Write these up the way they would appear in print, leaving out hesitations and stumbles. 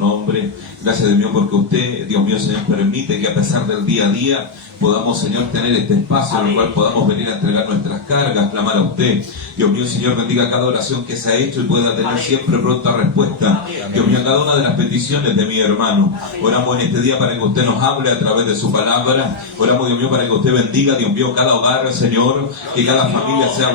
nombre. Gracias, Dios mío, porque usted, Dios mío, Señor, permite que a pesar del día a día podamos, Señor, tener este espacio en el cual podamos venir a entregar nuestras cargas, clamar a usted. Dios mío, Señor, bendiga cada oración que se ha hecho y pueda tener siempre pronta respuesta. Dios mío, cada una de las peticiones de mi hermano. Oramos en este día para que usted nos hable a través de su palabra. Oramos, Dios mío, para que usted bendiga, Dios mío, cada hogar, Señor, que cada familia sea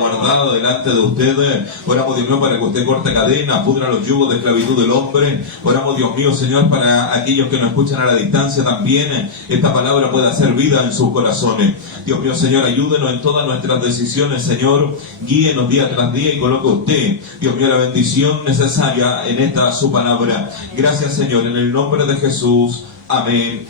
guardada delante de usted. Oramos, Dios mío, para que usted corte cadenas, pudra los yugos de esclavitud del hombre. Oramos, Dios mío, Señor, para aquellos que nos escuchan a la distancia también, esta palabra pueda hacer vida en sus corazones. Dios mío, Señor, ayúdenos en todas nuestras decisiones, Señor, guíenos día tras día y coloque usted, Dios mío, la bendición necesaria en esta su palabra. Gracias, Señor, en el nombre de Jesús, amén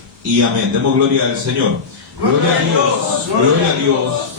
y amén. Demos gloria al Señor. Gloria a Dios, gloria a Dios,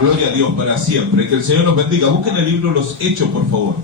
gloria a Dios para siempre. Que el Señor nos bendiga. Busquen el libro Los Hechos, por favor.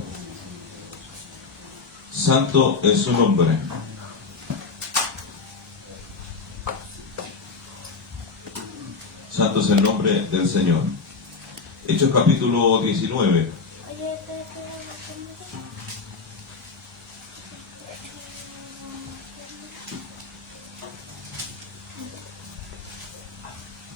Santo es su nombre. Santo es el nombre del Señor. Hechos capítulo 19.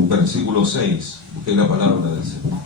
Versículo 6. Busqué la palabra del Señor.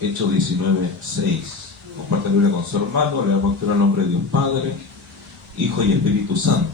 Hechos 19, 6. Comparte la Biblia con su hermano, le damos el nombre de Dios Padre, Hijo y Espíritu Santo.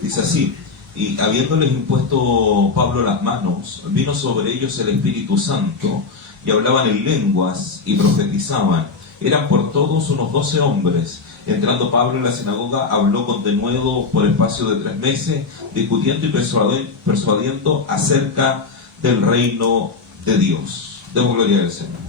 Dice así: y habiéndoles impuesto Pablo las manos, vino sobre ellos el Espíritu Santo, y hablaban en lenguas y profetizaban. Eran por todos unos 12 hombres. Entrando Pablo en la sinagoga, habló con denuedo por espacio de 3 meses, discutiendo y persuadiendo acerca del reino de Dios. Demos gloria al Señor.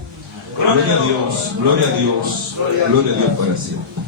Gloria a Dios, gloria a Dios, gloria a Dios para siempre.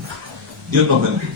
Dios nos bendiga.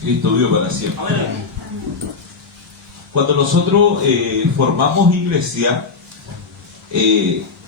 Cristo vive para siempre. Cuando nosotros formamos iglesia,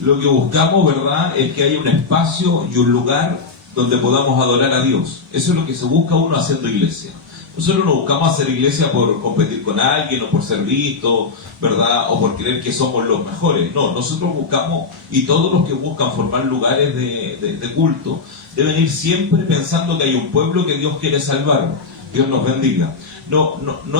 lo que buscamos, ¿verdad?, es que haya un espacio y un lugar donde podamos adorar a Dios. Eso es lo que se busca uno haciendo iglesia. Nosotros no buscamos hacer iglesia por competir con alguien o por ser visto, ¿verdad?, o por creer que somos los mejores. No, nosotros buscamos, y todos los que buscan formar lugares de culto deben ir siempre pensando que hay un pueblo que Dios quiere salvar. Dios nos bendiga. No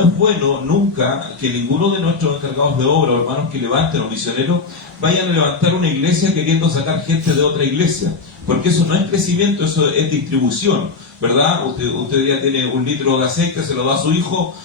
es bueno nunca que ninguno de nuestros encargados de obra o hermanos que levanten o misioneros vayan a levantar una iglesia queriendo sacar gente de otra iglesia, porque eso no es crecimiento, eso es distribución, ¿verdad? Usted ya tiene 1 litro de aceite, se lo da a su hijo,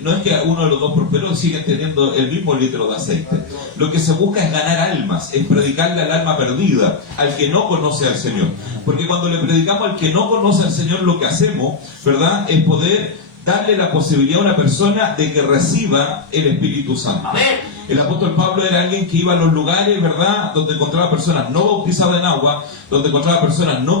no es que uno de los dos prosperó, siguen teniendo el mismo litro de aceite. Lo que se busca es ganar almas, es predicarle al alma perdida, al que no conoce al Señor, porque cuando le predicamos al que no conoce al Señor, lo que hacemos, ¿verdad?, es poder darle la posibilidad a una persona de que reciba el Espíritu Santo. Amén. El apóstol Pablo era alguien que iba a los lugares, ¿verdad?, donde encontraba personas no bautizadas en agua, donde encontraba personas no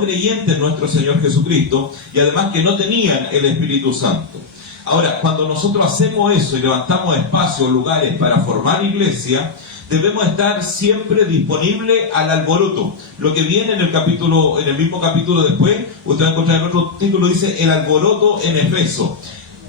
creyentes en nuestro Señor Jesucristo, y además que no tenían el Espíritu Santo. Ahora, cuando nosotros hacemos eso y levantamos espacios, lugares para formar iglesia, debemos estar siempre disponibles al alboroto. Lo que viene en el mismo capítulo después, usted va a encontrar en otro título, dice el alboroto en Efeso.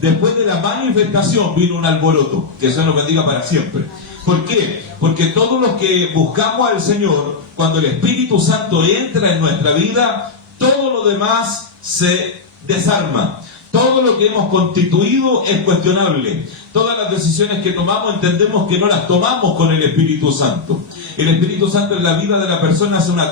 Después de la manifestación vino un alboroto, que eso nos bendiga para siempre. ¿Por qué? Porque todos los que buscamos al Señor, cuando el Espíritu Santo entra en nuestra vida, todo lo demás se desarma. Todo lo que hemos constituido es cuestionable. Todas las decisiones que tomamos entendemos que no las tomamos con el Espíritu Santo. El Espíritu Santo en la vida de la persona hace una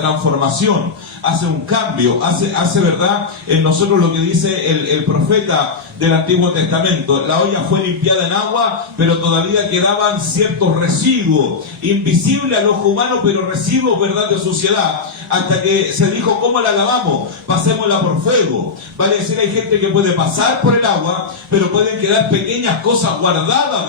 transformación, hace un cambio, hace verdad en nosotros lo que dice el profeta del Antiguo Testamento. La olla fue limpiada en agua, pero todavía quedaban ciertos residuos, invisibles al ojo humano, pero residuos, ¿verdad?, de suciedad. Hasta que se dijo, ¿cómo la lavamos? Pasémosla por fuego. Vale decir, hay gente que puede pasar por el agua, pero pueden quedar pequeñas cosas guardadas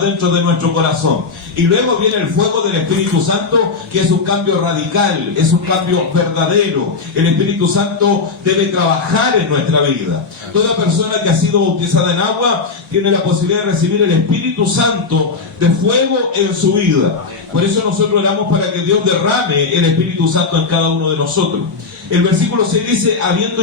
dentro de nuestro corazón. Y luego viene el fuego del Espíritu Santo, que es un cambio radical, es un cambio verdadero. El Espíritu Santo debe trabajar en nuestra vida. Toda persona que ha sido bautizada en agua tiene la posibilidad de recibir el Espíritu Santo de fuego en su vida. Por eso nosotros oramos para que Dios derrame el Espíritu Santo en cada uno de nosotros. El versículo 6 dice, habiendo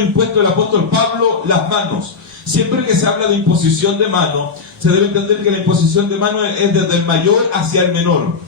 impuesto el apóstol Pablo las manos. Siempre que se habla de imposición de mano, se debe entender que la imposición de mano es desde el mayor hacia el menor.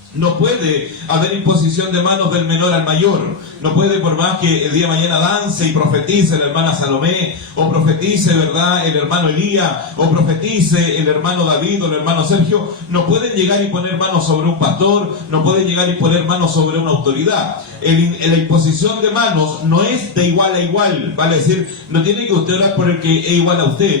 No puede haber imposición de manos del menor al mayor. No puede, por más que el día de mañana dance y profetice la hermana Salomé, o profetice, ¿verdad?, el hermano Elías, o profetice el hermano David o el hermano Sergio, no pueden llegar y poner manos sobre un pastor, no pueden llegar y poner manos sobre una autoridad. La imposición de manos no es de igual a igual, vale decir, no tiene que usted orar por el que es igual a usted,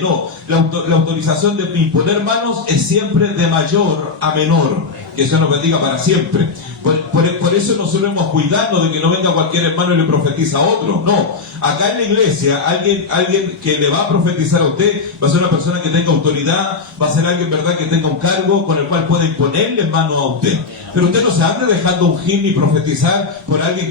no. La autorización de imponer manos es siempre de mayor a menor. Que Dios nos bendiga para siempre. Por eso nosotros hemos cuidado de que no venga cualquier hermano y le profetiza a otro. No, acá en la iglesia alguien que le va a profetizar a usted va a ser una persona que tenga autoridad, va a ser alguien, ¿verdad?, que tenga un cargo con el cual puede imponerle mano a usted. Pero usted no se ande dejando ungir ni profetizar por alguien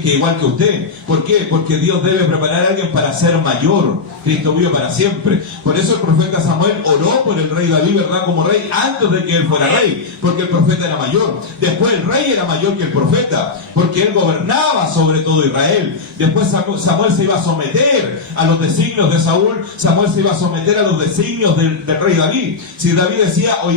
que igual que usted. ¿Por qué? Porque Dios debe preparar a alguien para ser mayor. Cristo vive para siempre. Por eso el profeta Samuel oró por el rey David, ¿verdad?, como rey antes de que él fuera rey, porque el profeta era mayor. Después el rey era mayor que el profeta, porque él gobernaba sobre todo Israel. Después Samuel se iba a someter a los designios de Saúl, Samuel se iba a someter a los designios del rey David. Si David decía, hoy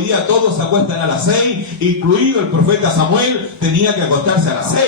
día todos se acuestan a las 6, incluido el profeta Samuel, tenía que acostarse a las 6.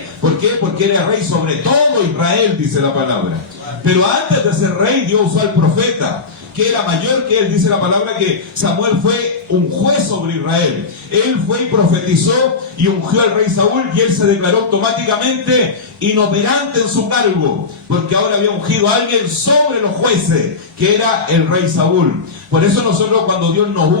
¿Por qué? Porque era rey sobre todo Israel, dice la palabra. Pero antes de ser rey, Dios usó al profeta, que era mayor que él. Dice la palabra que Samuel fue un juez sobre Israel. Él fue y profetizó y ungió al rey Saúl, y él se declaró automáticamente inoperante en su cargo, porque ahora había ungido a alguien sobre los jueces, que era el rey Saúl. Por eso nosotros, cuando Dios nos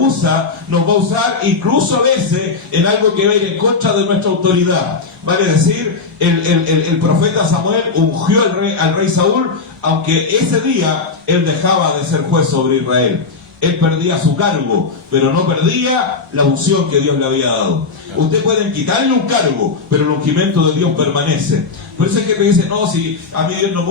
usa, nos va a usar incluso a veces en algo que va a ir en contra de nuestra autoridad. Vale decir, el profeta Samuel ungió al rey Saúl, aunque ese día él dejaba de ser juez sobre Israel. Él perdía su cargo, pero no perdía la unción que Dios le había dado. Usted puede quitarle un cargo, pero el ungimiento de Dios permanece. Por eso es que te dice, no, si a mí Dios no me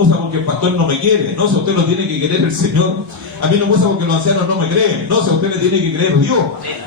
usa porque el pastor no me quiere. No, si usted lo tiene que querer el Señor. A mí no me usa porque los ancianos no me creen. No, si usted le tiene que creer Dios.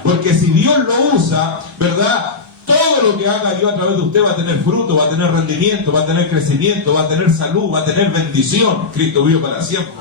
Porque si Dios lo usa, ¿verdad?, todo lo que haga Dios a través de usted va a tener fruto, va a tener rendimiento, va a tener crecimiento, va a tener salud, va a tener bendición. Cristo vive para siempre.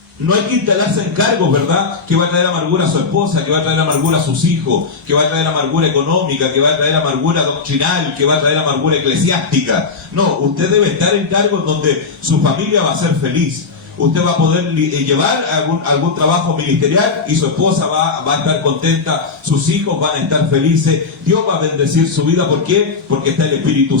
No hay que instalarse en cargos, ¿verdad?, que va a traer amargura a su esposa, que va a traer amargura a sus hijos, que va a traer amargura económica, que va a traer amargura doctrinal, que va a traer amargura eclesiástica. No, usted debe estar en cargos donde su familia va a ser feliz. Usted va a poder llevar algún trabajo ministerial y su esposa va a estar contenta, sus hijos van a estar felices, Dios va a bendecir su vida. ¿Por qué? Porque está el Espíritu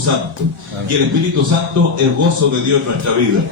Santo. Y el Espíritu Santo es gozo de Dios en nuestra vida.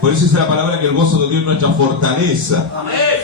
Por eso dice la palabra que el gozo de Dios es nuestra fortaleza.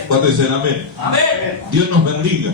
¿Cuántos dicen amén? Amén. Dios nos bendiga.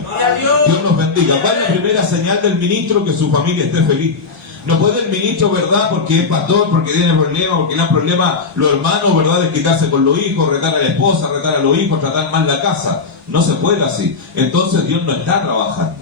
Dios nos bendiga. ¿Cuál es la primera señal del ministro? Que su familia esté feliz. No puede el ministro, ¿verdad?, porque es pastor, porque tiene problemas, porque le dan problemas los hermanos, ¿verdad?, de quitarse con los hijos, retar a la esposa, retar a los hijos, tratar mal la casa. No se puede así. Entonces Dios no está trabajando.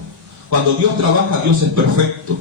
Cuando Dios trabaja, Dios es perfecto.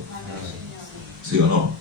¿Sí o no?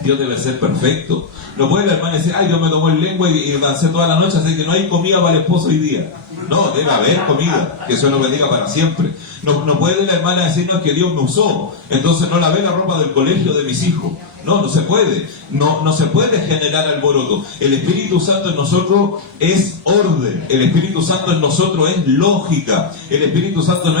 Dios debe ser perfecto. No puede el hermano decir, ay, Dios me tomó el lengua y dancé toda la noche, así que no hay comida para el esposo hoy día. No, debe haber comida, que eso nos bendiga para siempre. No puede la hermana decirnos que Dios me usó, entonces no lavé la ropa del colegio de mis hijos. No se puede. No se puede generar alboroto. El Espíritu Santo en nosotros es orden. El Espíritu Santo en nosotros es lógica. El Espíritu Santo no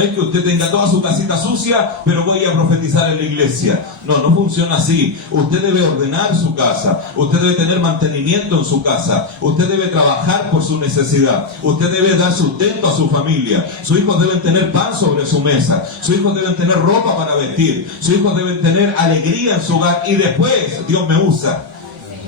es que usted tenga toda su casita sucia, pero voy a profetizar en la iglesia. No funciona así. Usted debe ordenar su casa. Usted debe tener mantenimiento en su casa. Usted debe trabajar por su necesidad. Usted debe dar sustento a su familia. Sus hijos deben tener pan sobre su mesa. Sus hijos deben tener ropa para vestir. Sus hijos deben tener alegría en su hogar. Y después Dios me usa.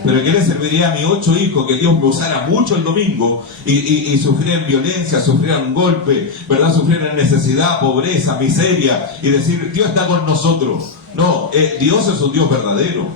Pero ¿qué le serviría a mis 8 hijos que Dios me usara mucho el domingo y sufrieran violencia, sufrieran golpe, ¿verdad?, sufrieran necesidad, pobreza, miseria, y decir, Dios está con nosotros? No, Dios es un Dios verdadero.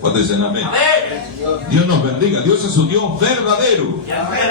Cuando dicen amén. Dios nos bendiga. Dios es un Dios verdadero.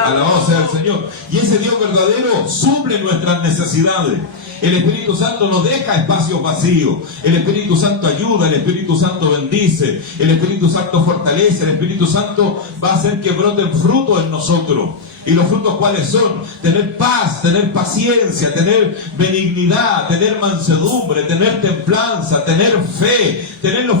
Alabado sea el Señor. Y ese Dios verdadero suple nuestras necesidades. El Espíritu Santo no deja espacios vacíos. El Espíritu Santo ayuda, el Espíritu Santo bendice, el Espíritu Santo fortalece, el Espíritu Santo va a hacer que broten frutos en nosotros. ¿Y los frutos cuáles son? Tener paz, tener paciencia, tener benignidad, tener mansedumbre, tener templanza, tener fe, tener los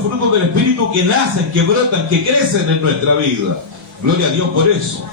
frutos del Espíritu que nacen, que brotan, que crecen en nuestra vida. Gloria a Dios por eso.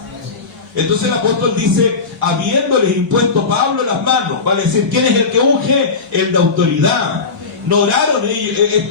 Entonces el apóstol dice, habiéndoles impuesto Pablo las manos, vale decir, ¿quién es el que unge? El de autoridad. No oraron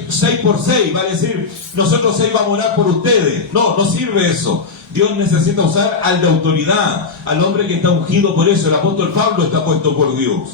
6 por 6, vale decir, nosotros 6 vamos a orar por ustedes. No, no sirve eso. Dios necesita usar al de autoridad, al hombre que está ungido por eso. El apóstol Pablo está puesto por Dios.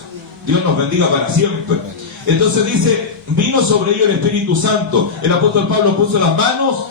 Dios nos bendiga para siempre. Entonces dice, vino sobre ellos el Espíritu Santo. El apóstol Pablo puso las manos,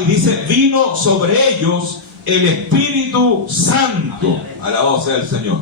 y dice, vino sobre ellos el Espíritu Santo. Alabado sea el Señor.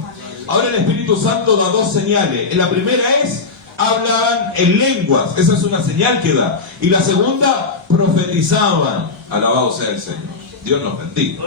Ahora el Espíritu Santo da 2 señales. La primera es, hablaban en lenguas. Esa es una señal que da. Y la segunda, profetizaban. Alabado sea el Señor. Dios nos bendiga.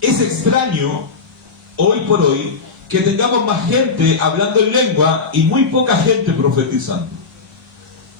Es extraño, hoy por hoy, que tengamos más gente hablando en lengua y muy poca gente profetizando.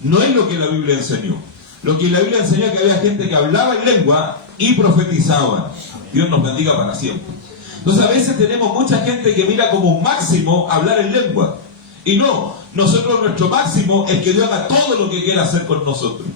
No es lo que la Biblia enseñó. Lo que la Biblia enseñó es que había gente que hablaba en lengua y profetizaba. Dios nos bendiga para siempre. Entonces a veces tenemos mucha gente que mira como un máximo hablar en lengua. Y no, nosotros nuestro máximo es que Dios haga todo lo que quiera hacer con nosotros.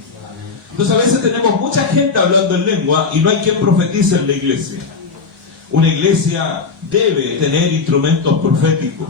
Entonces a veces tenemos mucha gente hablando en lengua y no hay quien profetice en la iglesia. Una iglesia debe tener instrumentos proféticos.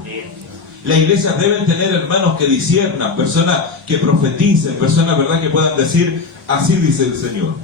Las iglesias deben tener hermanos que disciernan, personas que profeticen, personas, ¿verdad?, que puedan decir, así dice el Señor.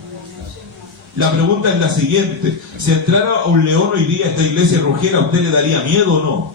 La pregunta es la siguiente: si entrara un león hoy día a esta iglesia y rugiera, ¿a usted le daría miedo o no?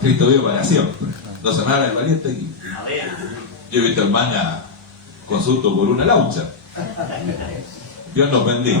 Cristo vive para siempre. No se nada el valiente aquí. Yo he visto hermana consulto por una laucha. Dios nos bendiga.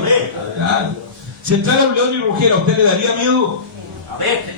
Claro. Si entrara un león y rugiera, ¿a usted le daría miedo?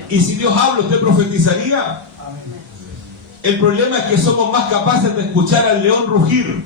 Y si Dios habla, ¿usted profetizaría? El problema es que somos más capaces de escuchar al león rugir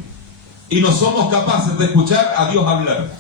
y no somos capaces de escuchar a Dios hablar.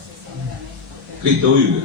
Cristo vive.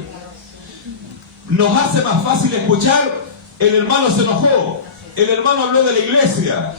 Nos hace más fácil escuchar. El hermano se enojó, el hermano habló de la iglesia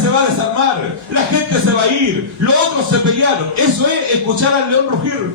se va a desarmar, la gente se va a ir, los otros se pelearon. Eso es escuchar al león rugir.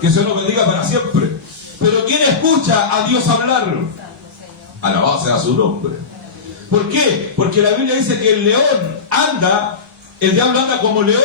Que se nos bendiga para siempre. Pero ¿quién escucha a Dios hablar? Alabado sea su nombre. ¿Por qué? Porque la Biblia dice que el león anda, el diablo anda como león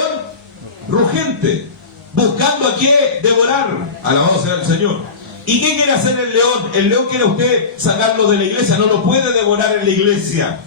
rugente, buscando a qué devorar. Alabado sea el Señor. ¿Y qué quiere hacer el león? El león quiere usted sacarlo de la iglesia, no lo puede devorar en la iglesia.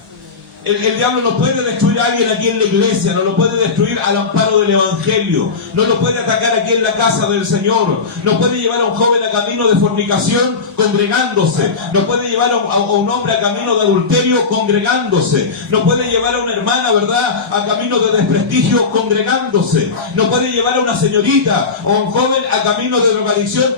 El diablo no puede destruir a alguien aquí en la iglesia, no lo puede destruir al amparo del Evangelio, no lo puede atacar aquí en la casa del Señor, no puede llevar a un joven a camino de fornicación congregándose, no puede llevar a un hombre a camino de adulterio congregándose, no puede llevar a una hermana, ¿verdad?, a camino de desprestigio congregándose, no puede llevar a una señorita o a un joven a camino de drogadicción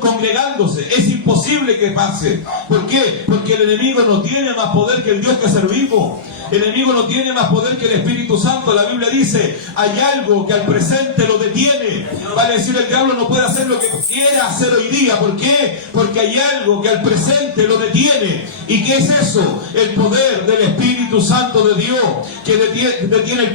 congregándose. Es imposible que pase. ¿Por qué? Porque el enemigo no tiene más poder que el Dios que servimos. El enemigo no tiene más poder que el Espíritu Santo. La Biblia dice, hay algo que al presente lo detiene. Vale decir, el diablo no puede hacer lo que quiera hacer hoy día. ¿Por qué? Porque hay algo que al presente lo detiene. ¿Y qué es eso? El poder del Espíritu Santo de Dios, que detiene el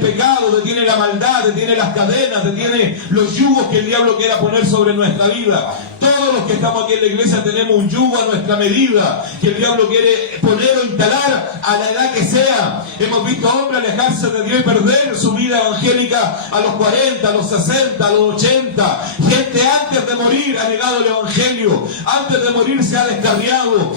pecado, detiene la maldad, detiene las cadenas, detiene los yugos que el diablo quiera poner sobre nuestra vida. Todos los que estamos aquí en la iglesia tenemos un yugo a nuestra medida, que el diablo quiere poner o instalar a la edad que sea. Hemos visto a hombres alejarse de Dios y perder su vida evangélica a los 40, a los 60, a los 80. Gente antes de morir ha negado el evangelio, antes de morir se ha descarriado,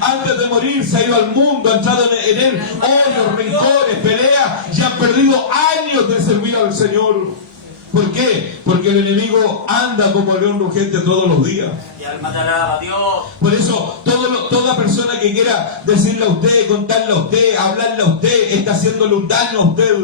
antes de morir se ha ido al mundo, ha entrado en él odios, rencores, peleas, y han perdido años de servir al Señor. ¿Por qué? Porque el enemigo anda como león rugente todos los días. Y alma te alaba, Dios. Por eso, toda persona que quiera decirle a usted, contarle a usted, hablarle a usted, está haciéndole un daño a usted.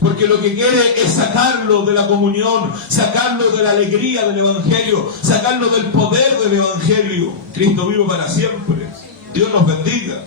Porque lo que quiere es sacarlo de la comunión, sacarlo de la alegría del Evangelio, sacarlo del poder del Evangelio. Cristo vive para siempre. Dios nos bendiga.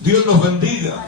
Dios nos bendiga.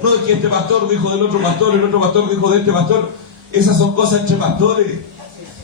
No es que este pastor dijo del otro pastor, el otro pastor dijo de este pastor. Esas son cosas entre pastores.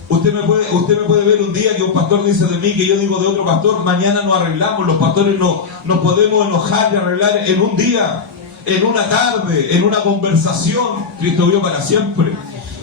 Usted me puede ver un día que un pastor dice de mí, que yo digo de otro pastor, mañana nos arreglamos. Los pastores no nos podemos enojar y arreglar en un día, en una tarde, en una conversación. Cristo vive para siempre.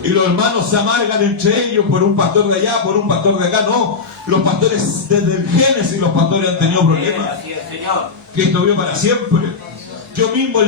Y los hermanos se amargan entre ellos por un pastor de allá, por un pastor de acá. No, los pastores desde el Génesis, los pastores han tenido problemas. Cristo vive para siempre. Yo mismo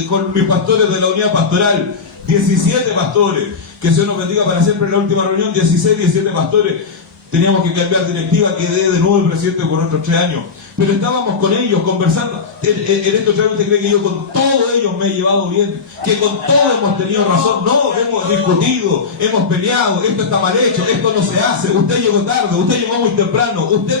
con mis pastores de la unidad pastoral, 17 pastores, que Dios nos bendiga para siempre. En la última reunión, 17 pastores, teníamos que cambiar directiva, quedé de nuevo el presidente por otros 3 años. Pero estábamos con ellos conversando. En estos 3 años, ¿usted cree que yo con todos ellos me he llevado bien? Que con todos hemos tenido razón. No, hemos discutido, hemos peleado, esto está mal hecho, esto no se hace, usted llegó tarde, usted llegó muy temprano, usted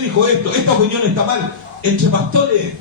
dijo esto, esta opinión está mal. Entre pastores.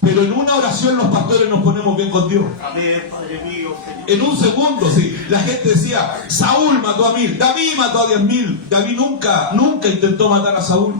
Pero en una oración los pastores nos ponemos bien con Dios. Amén, Padre mío, Señor. En un segundo, sí. La gente decía, Saúl mató a 1000, David mató a 10.000. David nunca intentó matar a Saúl.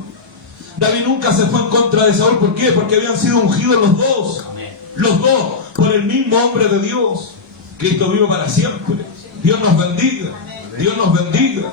David nunca se fue en contra de Saúl. ¿Por qué? Porque habían sido ungidos los dos. Amén. Los dos, por el mismo hombre de Dios. Cristo vive para siempre. Dios nos bendiga. Dios nos bendiga.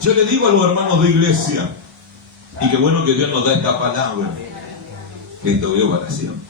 Yo le digo a los hermanos de iglesia, y qué bueno que Dios nos da esta palabra, Cristo vive para siempre.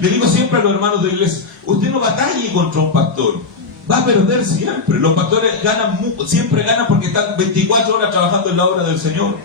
Le digo siempre a los hermanos de iglesia, usted no batalle contra un pastor, va a perder siempre. Los pastores siempre ganan porque están 24 horas trabajando en la obra del Señor.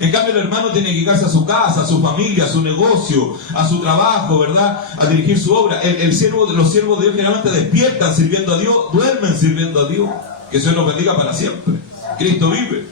En cambio el hermano tiene que llegarse a su casa, a su familia, a su negocio, a su trabajo, ¿verdad? A dirigir su obra. Los siervos de Dios generalmente despiertan sirviendo a Dios, duermen sirviendo a Dios. Que Dios los bendiga para siempre. Cristo vive.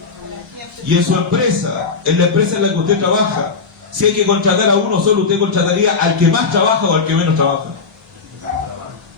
Y en su empresa, en la empresa en la que usted trabaja, si hay que contratar a uno solo, usted contrataría al que más trabaja o al que menos trabaja.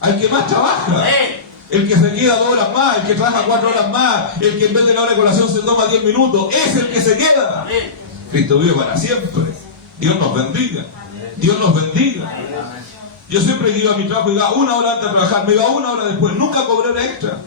Al que más trabaja. El que se queda 2 horas más, el que trabaja 4 horas más, el que en vez de la hora de colación se toma 10 minutos, es el que se queda. Cristo vive para siempre. Dios nos bendiga. Dios nos bendiga. Yo siempre que iba a mi trabajo, iba 1 hora antes de trabajar, me iba 1 hora después, nunca cobré hora extra.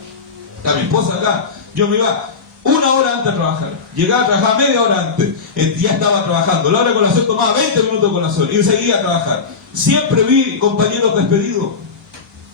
Está mi esposa acá. Yo me iba 1 hora antes de trabajar. Llegaba a trabajar media hora antes. Ya estaba trabajando. La hora de colación tomaba 20 minutos de colación y seguía a trabajar. Siempre vi compañeros despedidos.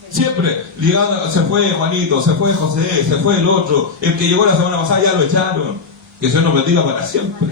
Siempre. Llegando, se fue Juanito, se fue José, se fue el otro. El que llegó la semana pasada ya lo echaron. Que Dios nos bendiga para siempre.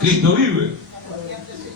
Cristo vive.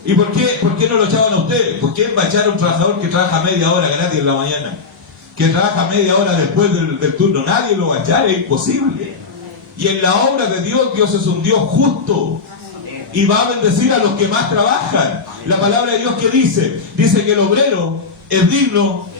¿Y por qué no lo echaban a usted? ¿Por qué va a echar a un trabajador que trabaja media hora gratis en la mañana? Que trabaja media hora después del turno. Nadie lo va a echar, es imposible. Y en la obra de Dios, Dios es un Dios justo. Y va a bendecir a los que más trabajan. La palabra de Dios que dice que el obrero es digno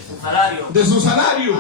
de su salario.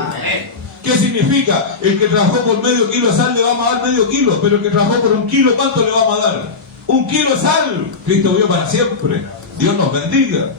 ¿Qué significa? El que trabajó por medio kilo de sal le vamos a dar medio kilo, pero el que trabajó por 1 kilo, ¿cuánto le vamos a dar? 1 kilo de sal. Cristo vive para siempre. Dios nos bendiga.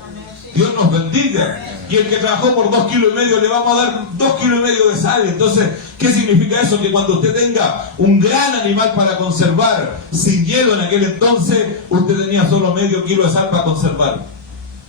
Dios nos bendiga. Y el que trabajó por 2,5 kilos le vamos a dar 2,5 kilos de sal. Entonces, ¿qué significa eso? Que cuando usted tenga un gran animal para conservar, sin hielo en aquel entonces, usted tenía solo medio kilo de sal para conservar.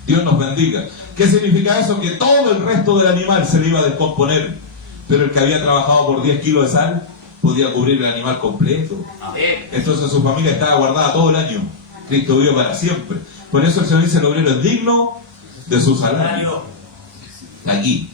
Dios nos bendiga. ¿Qué significa eso? Que todo el resto del animal se le iba a descomponer. Pero el que había trabajado por 10 kilos de sal podía cubrir el animal completo. Entonces su familia estaba guardada todo el año. Cristo vive para siempre. Por eso el Señor dice: el obrero es digno de su salario. Aquí.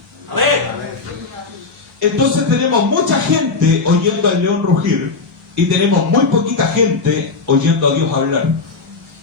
Entonces tenemos mucha gente oyendo al león rugir y tenemos muy poquita gente oyendo a Dios hablar.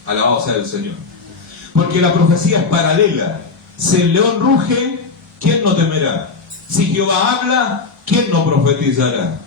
Alabado sea el Señor. Porque la profecía es paralela. Si el león ruge, ¿quién no temerá? Si Jehová habla, ¿quién no profetizará?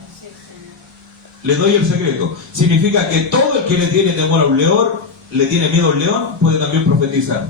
Le doy el secreto. Significa que todo el que le tiene temor a un león, le tiene miedo a un león, puede también profetizar.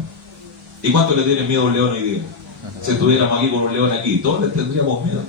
¿Y cuánto le tiene miedo a un león hoy día? Si estuviéramos aquí con un león aquí, todos le tendríamos miedo.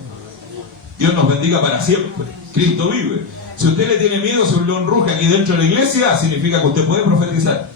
Dios nos bendiga para siempre. Cristo vive. Si usted le tiene miedo, si un león ruge aquí dentro de la iglesia, significa que usted puede profetizar.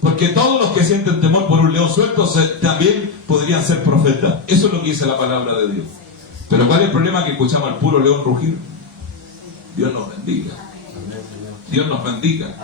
Porque todos los que sienten temor por un león suelto también podrían ser profetas. Eso es lo que dice la palabra de Dios. Pero ¿cuál es el problema? Que escuchamos al puro león rugir. Dios nos bendiga. Dios nos bendiga.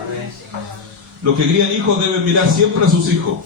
Los que crían hijos deben mirar siempre a sus hijos.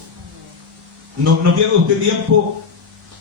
No pierda usted tiempo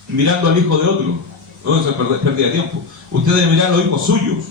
mirando al hijo de otro. No, eso es pérdida de tiempo. Usted debe mirar a los hijos suyos.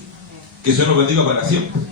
Que Dios nos bendiga para siempre.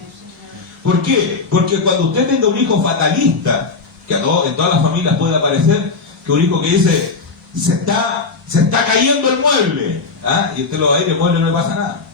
¿Por qué? Porque cuando usted tenga un hijo fatalista, que en todas las familias puede aparecer, que un hijo que dice: se está cayendo el mueble, ¿ah? Y usted lo va a ir, el mueble no le pasa nada.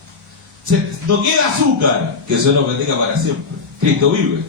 No queda azúcar, que eso nos bendiga para siempre. Cristo vive.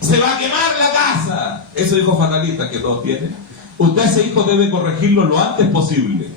Se va a quemar la casa. Esos hijos fatalistas que todos tienen. Usted ese hijo debe corregirlo lo antes posible.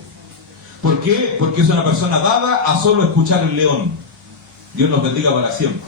¿Por qué? Porque es una persona dada a solo escuchar el león. Dios nos bendiga para siempre.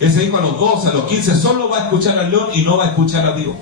Ese hijo a los 12, a los 15 solo va a escuchar al león y no va a escuchar a Dios.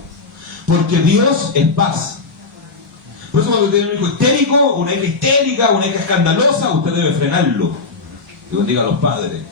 Porque Dios es paz. Por eso cuando usted tiene un hijo histérico, una hija histérica, una hija escandalosa, usted debe frenarlo. Dios bendiga a los padres.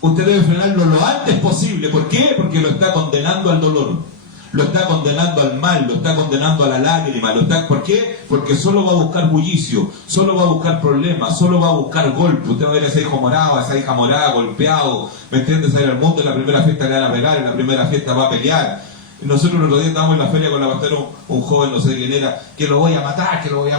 Usted debe frenarlo lo antes posible. ¿Por qué? Porque lo está condenando al dolor. Lo está condenando al mal, lo está condenando a la lágrima. ¿Por qué? Porque solo va a buscar bullicio, solo va a buscar problemas, solo va a buscar golpe. Usted va a ver a ese hijo morado, a esa hija morada, golpeado. ¿Me entiendes? A ir al mundo, en la primera fiesta le van a pegar, en la primera fiesta va a pelear. Nosotros el otro día estábamos en la feria con la pastora, un joven, no sé quién era, que lo voy a matar, que lo voy a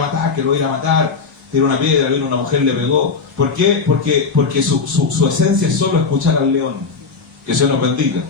matar, que lo voy a matar. Tiró una piedra, vino una mujer y le pegó. ¿Por qué? Porque su esencia es solo escuchar al león. Que Dios nos bendiga.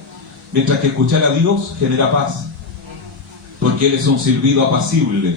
Mientras que escuchar a Dios genera paz. Porque Él es un silbido apacible.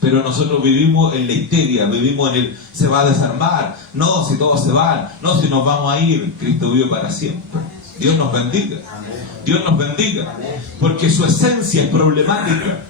Pero nosotros vivimos en la histeria, vivimos en el se va a desarmar. No, si todos se van. No, si nos vamos a ir. Cristo vive para siempre. Dios nos bendiga. Dios nos bendiga. Porque su esencia es problemática.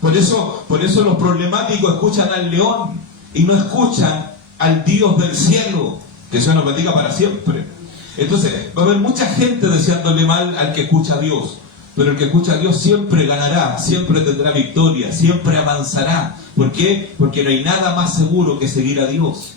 Por eso los problemáticos escuchan al león y no escuchan al Dios del cielo. Que Dios nos bendiga para siempre. Entonces va a haber mucha gente deseándole mal al que escucha a Dios, pero el que escucha a Dios siempre ganará, siempre tendrá victoria, siempre avanzará. ¿Por qué? Porque no hay nada más seguro que seguir a Dios.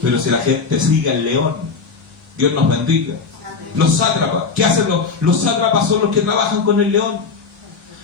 Pero si la gente sigue al león, Dios nos bendiga. Los sátrapas, ¿qué hacen los sátrapas? Son los que trabajan con el león.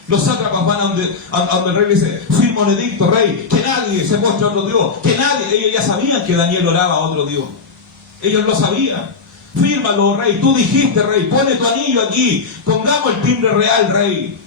Los sátrapas van a donde el rey le dice, firma un edicto, rey, que nadie se muestre a otro Dios, que nadie. Ellos ya sabían que Daniel oraba a otro Dios. Ellos lo sabían. Fírmalo, rey. Tú dijiste, rey, pone tu anillo aquí. Pongamos el timbre real, rey.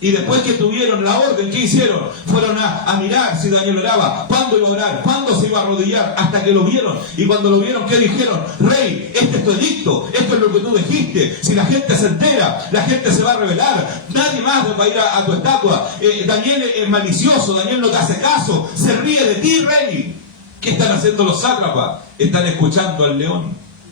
Y después que tuvieron la orden, ¿qué hicieron? Fueron a mirar si Daniel oraba, cuándo iba a orar, cuándo se iba a arrodillar, hasta que lo vieron. Y cuando lo vieron, ¿qué dijeron? Rey, este es tu edicto, esto es lo que tú dijiste. Si la gente se entera, la gente se va a rebelar. Nadie más va a ir a tu estatua. Daniel es malicioso, Daniel no te hace caso, se ríe de ti, rey. ¿Qué están haciendo los sátrapas? Están escuchando al león.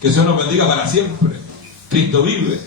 Que Dios nos bendiga para siempre. Cristo vive.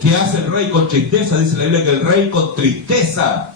¿Qué hace el rey con tristeza? Dice la Biblia que el rey con tristeza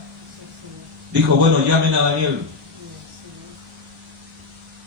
dijo, bueno, llamen a Daniel.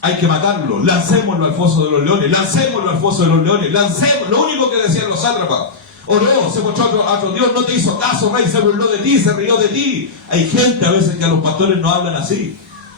Hay que matarlo. Lancémoslo al foso de los leones. Lancémoslo al foso de los leones. Lancémoslo. Lo único que decían los sátrapas. Oró, se mostró a otro Dios, no te hizo caso, rey, se burló de ti, se rió de ti. Hay gente a veces que a los pastores no hablan así.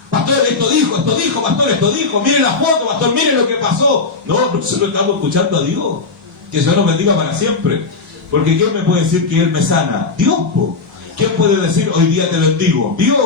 Pastor, esto dijo, pastor, esto dijo. Mire la foto, pastor, mire lo que pasó. No, nosotros estamos escuchando a Dios. Que Dios nos bendiga para siempre. Porque ¿quién me puede decir que Él me sana? Dios, po. ¿Quién puede decir hoy día te bendigo? Dios.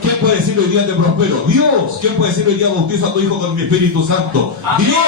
¿Quién puede decir hoy día te prospero? Dios. ¿Quién puede decir hoy día bautizo a tu hijo con mi Espíritu Santo? Dios.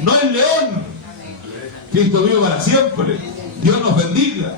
No el león. Cristo vive para siempre. Dios nos bendiga.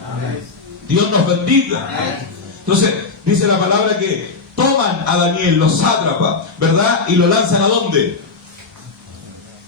Dios nos bendiga. Entonces, dice la palabra que toman a Daniel, los sátrapas, ¿verdad? Y lo lanzan ¿a dónde?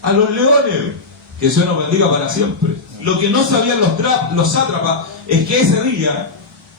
A los leones. Que Dios nos bendiga para siempre. Lo que no sabían los sátrapas es que ese día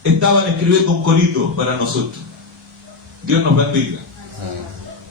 estaban escribiendo un corito para nosotros. Dios nos bendiga.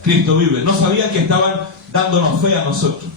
Cristo vive. No sabían que estaban dándonos fe a nosotros.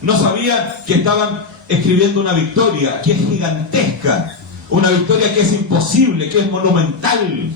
No sabían que estaban escribiendo una victoria que es gigantesca. Una victoria que es imposible, que es monumental.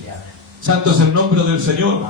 Santo es el nombre del Señor.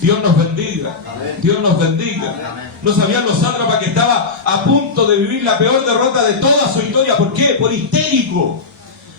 Dios nos bendiga. Dios nos bendiga. No sabían los sátrapas que estaba a punto de vivir la peor derrota de toda su historia. ¿Por qué? Por histérico.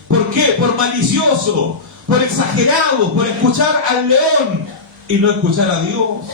¿Por qué? Por malicioso. Por exagerado. Por escuchar al león y no escuchar a Dios.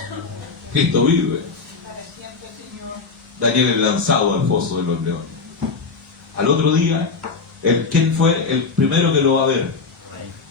Cristo vive. Daniel es lanzado al foso de los leones. Al otro día, ¿quién fue el primero que lo va a ver?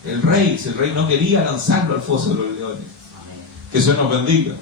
El rey. Si el rey no quería lanzarlo al foso de los leones. Que Dios nos bendiga.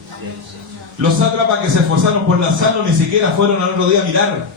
Los sátrapas que se esforzaron por lanzarlo ni siquiera fueron al otro día a mirar.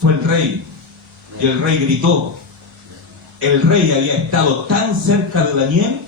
Fue el rey. Y el rey gritó. El rey había estado tan cerca de Daniel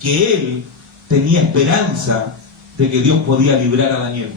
que él tenía esperanza de que Dios podía librar a Daniel.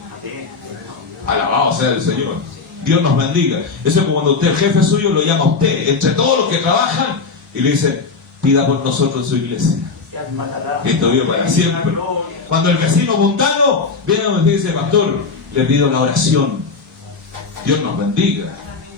Alabado sea el Señor. Dios nos bendiga. Eso es como cuando usted, el jefe suyo, lo llama a usted, entre todos los que trabajan, y le dice, pida por nosotros en su iglesia. Esto vive para siempre. Cuando el vecino mundano viene a usted y dice, pastor, le pido la oración. Dios nos bendiga.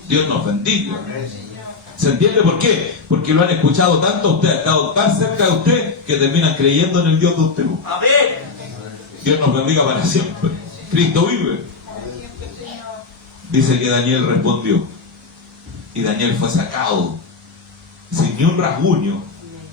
Dios nos bendiga. ¿Se entiende por qué? Porque lo han escuchado tanto a usted, ha estado tan cerca de usted, que terminan creyendo en el Dios de usted. Amén. Dios nos bendiga para siempre. Cristo vive. Dice que Daniel respondió. Y Daniel fue sacado, sin ni un rasguño,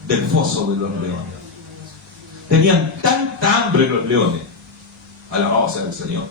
del foso de los leones. Tenían tanta hambre los leones. Alabado sea el Señor.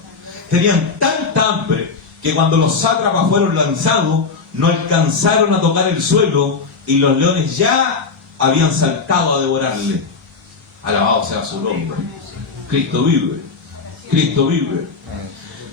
Tenían tanta hambre que cuando los sátrapas fueron lanzados, no alcanzaron a tocar el suelo y los leones ya habían saltado a devorarle. Alabado sea su nombre. Cristo vive. Cristo vive.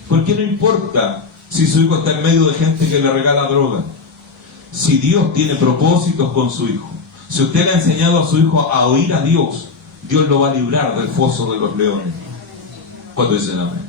¿Por qué no importa si su hijo está en medio de gente que le regala droga? Si Dios tiene propósitos con su hijo, si usted le ha enseñado a su hijo a oír a Dios, Dios lo va a librar del foso de los leones. ¿Cuánto dicen amén?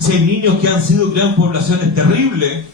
Si hay niños que han sido criados en poblaciones terribles,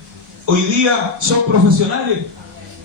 hoy día son profesionales.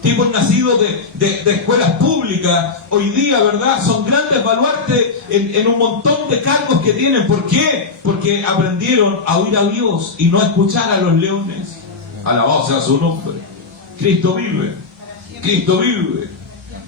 Tipos nacidos de escuelas públicas, hoy día, ¿verdad? Son grandes baluartes en un montón de cargos que tienen. ¿Por qué? Porque aprendieron a oír a Dios y no a escuchar a los leones. Alabado sea su nombre. Cristo vive. Cristo vive.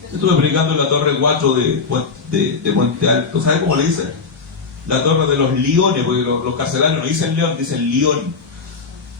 Yo estuve predicando en la Torre 4 de Puente Alto. ¿Sabe cómo le dicen? La Torre de los Leones, porque los carcelarios no dicen león, dicen león.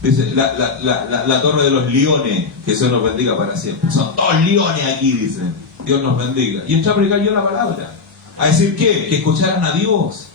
Dice la Torre de los Leones, que Dios nos bendiga para siempre. Son todos leones aquí, dicen. Dios nos bendiga. Y entré a predicar yo la palabra. ¿A decir qué? Que escucharan a Dios.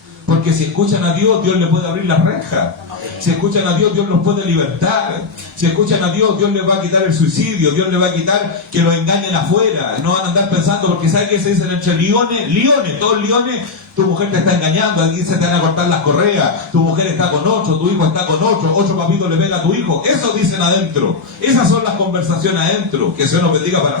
Porque si escuchan a Dios, Dios les puede abrir las rejas. Si escuchan a Dios, Dios los puede libertar. Si escuchan a Dios, Dios les va a quitar el suicidio. Dios les va a quitar que los engañen afuera. No van a andar pensando, porque ¿sabe qué se dicen entre leones? Leones, todos leones. Tu mujer te está engañando, aquí se te van a cortar las correas, tu mujer está con 8, tu hijo está con 8 papitos le pega a tu hijo. Eso dicen adentro. Esas son las conversaciones adentro. Que Dios nos bendiga para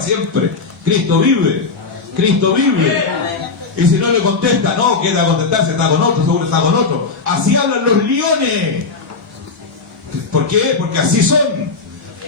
siempre. Cristo vive. Cristo vive. Y si no le contesta, no, quiere contestarse, está con 8, seguro está con 8. Así hablan los leones. ¿Por qué? Porque así son.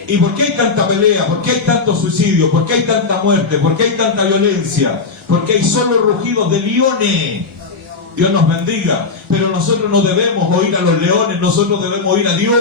¿Y por qué hay tanta pelea? ¿Por qué hay tanto suicidio? ¿Por qué hay tanta muerte? ¿Por qué hay tanta violencia? Porque hay solo rugidos de leones. Dios nos bendiga. Pero nosotros no debemos oír a los leones, nosotros debemos oír a Dios.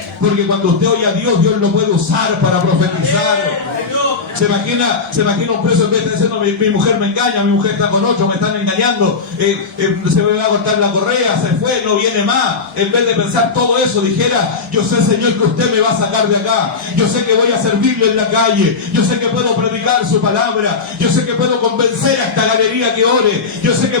Porque cuando usted oye a Dios, Dios lo puede usar para profetizar. Se imagina un preso en vez de diciendo, mi mujer me engaña, mi mujer está con 8, me están engañando, se me va a cortar la correa, se fue, no viene más. En vez de pensar todo eso, dijera, yo sé, Señor, que usted me va a sacar de acá. Yo sé que voy a servirle en la calle. Yo sé que puedo predicar su palabra. Yo sé que puedo convencer a esta galería que ore. Yo sé que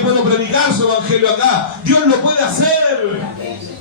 puedo predicar su evangelio acá. Dios lo puede hacer.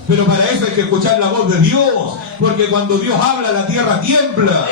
Pero para eso hay que escuchar la voz de Dios. Porque cuando Dios habla, la tierra tiembla.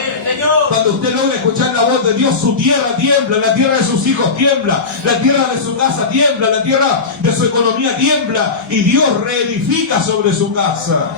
Cuando usted logra escuchar la voz de Dios, su tierra tiembla, la tierra de sus hijos tiembla, la tierra de su casa tiembla, la tierra de su economía tiembla, y Dios reedifica sobre su casa.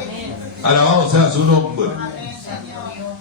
Alabado sea su nombre.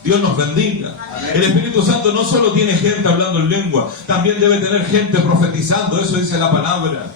Dios nos bendiga. El Espíritu Santo no solo tiene gente hablando en lengua, también debe tener gente profetizando. Eso dice la palabra.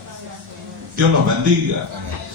Dios nos bendiga.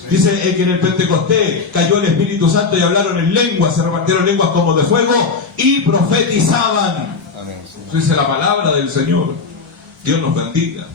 Dice que en el Pentecostés cayó el Espíritu Santo y hablaron en lenguas, se repartieron lenguas como de fuego y profetizaban. Eso dice la palabra del Señor. Dios nos bendiga.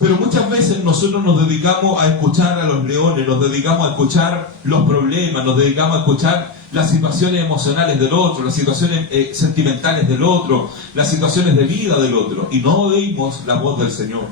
Pero muchas veces nosotros nos dedicamos a escuchar a los leones, nos dedicamos a escuchar los problemas, nos dedicamos a escuchar las situaciones emocionales del otro, las situaciones sentimentales del otro, las situaciones de vida del otro, y no oímos la voz del Señor.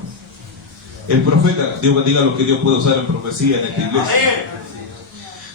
El profeta, Dios bendiga lo que Dios puede usar en profecía en esta iglesia.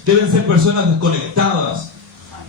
Deben ser personas desconectadas.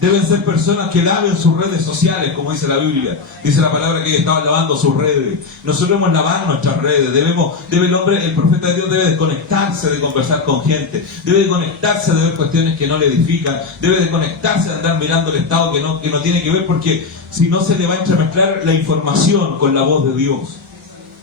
Deben ser personas que laven sus redes sociales, como dice la Biblia. Dice la palabra que ellos estaban lavando sus redes. Nosotros debemos lavar nuestras redes. El profeta de Dios debe desconectarse de conversar con gente. Debe desconectarse de ver cuestiones que no le edifican. Debe desconectarse de andar mirando el estado que no tiene que ver, porque si no se le va a entremezclar la información con la voz de Dios.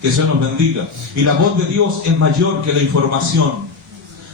Que Dios nos bendiga. Y la voz de Dios es mayor que la información.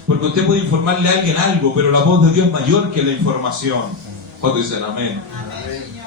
Porque usted puede informarle a alguien algo, pero la voz de Dios es mayor que la información. ¿Cuánto dicen amén?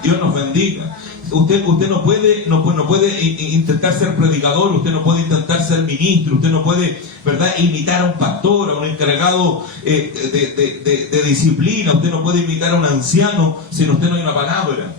Dios nos bendiga. Usted no puede intentar ser predicador, usted no puede intentar ser ministro, usted no puede, ¿verdad?, imitar a un pastor, a un encargado de disciplina, usted no puede imitar a un anciano si usted no hay una palabra.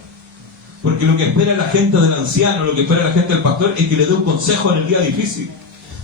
Porque lo que espera la gente del anciano, lo que espera la gente del pastor es que le dé un consejo en el día difícil.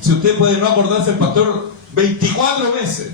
Si usted puede no acordarse del pastor 24 veces,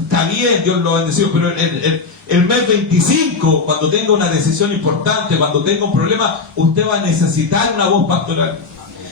Está bien, Dios lo ha bendecido, pero el mes 25, cuando tenga una decisión importante, cuando tenga un problema, usted va a necesitar una voz pastoral.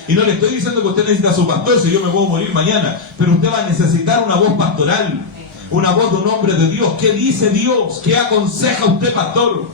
Y no le estoy diciendo que usted necesita a su pastor, si yo me puedo morir mañana, pero usted va a necesitar una voz pastoral, una voz de un hombre de Dios. ¿Qué dice Dios? ¿Qué aconseja usted, pastor?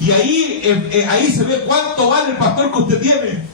Y ahí se ve cuánto vale el pastor que usted tiene,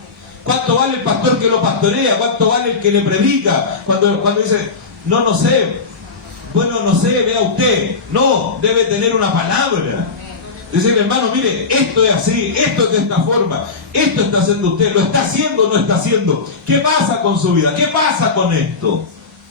cuánto vale el pastor que lo pastorea, cuánto vale el que le predica. Cuando dice, no sé, bueno, no sé, vea usted. No, debe tener una palabra. Decirle, hermano, mire, esto es así, esto es de esta forma, esto está haciendo usted, lo está haciendo o no está haciendo. ¿Qué pasa con su vida? ¿Qué pasa con esto?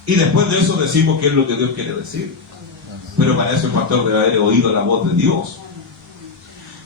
Y después de eso decimos qué es lo que Dios quiere decir. Pero para eso el pastor debe haber oído la voz de Dios.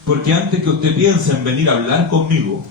Porque antes que usted piense en venir a hablar conmigo,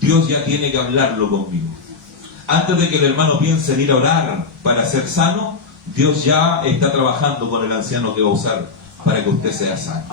Dios ya tiene que hablarlo conmigo. Antes de que el hermano piense en ir a orar para ser sano, Dios ya está trabajando con el anciano que va a usar para que usted sea sano.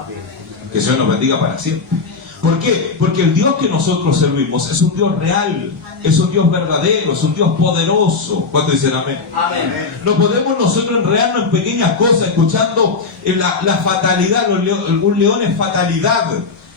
Que el Señor nos bendiga para siempre. ¿Por qué? Porque el Dios que nosotros servimos es un Dios real, es un Dios verdadero, es un Dios poderoso. ¿Cuántos dicen amén? Amén. No podemos nosotros enredarnos en pequeñas cosas, escuchando la fatalidad. Un león es fatalidad.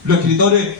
Los escritores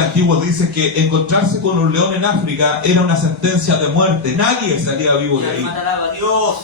antiguos dicen que encontrarse con un león en África era una sentencia de muerte. Nadie salía vivo de ahí.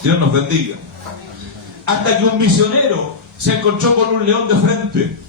Dios nos bendiga. Hasta que un misionero se encontró con un león de frente.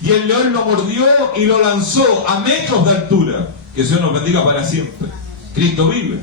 Y el león lo mordió y lo lanzó a metros de altura. Que Dios nos bendiga para siempre. Cristo vive.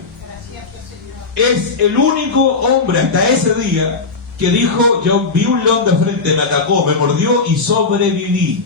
Es el único hombre hasta ese día que dijo, yo vi un león de frente, me atacó, me mordió y sobreviví.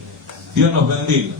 Dios nos bendiga.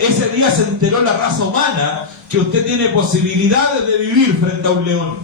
Ese día se enteró la raza humana que usted tiene posibilidades de vivir frente a un león.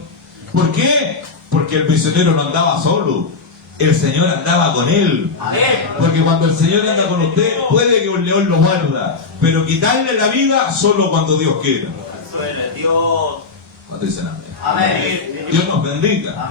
¿Por qué? Porque el misionero no andaba solo. El Señor andaba con él. Porque cuando el Señor anda con usted, puede que un león lo guarda, pero quitarle la vida solo cuando Dios quiera. Cuando dicen amén. Dios nos bendiga.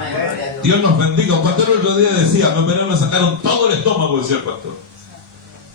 Dios nos bendiga. Un pastor el otro día decía, me sacaron todo el estómago, decía el pastor.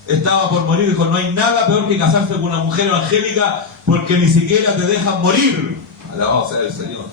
Estaba por morir, dijo, no hay nada peor que casarse con una mujer evangélica porque ni siquiera te dejan morir. Alabado sea el Señor.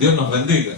Dios nos bendiga.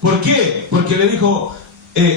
¿Por qué? Porque le dijo,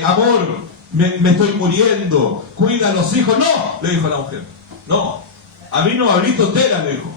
amor, me estoy muriendo, cuida a los hijos. No, le dijo a la mujer. No, a mí no me habliste entera, le dijo.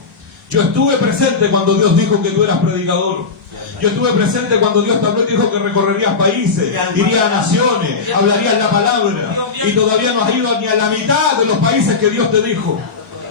Yo estuve presente cuando Dios dijo que tú eras predicador. Yo estuve presente cuando Dios te habló y dijo que recorrerías países, irías a naciones, hablarías la palabra. Y todavía no has ido ni a la mitad de los países que Dios te dijo.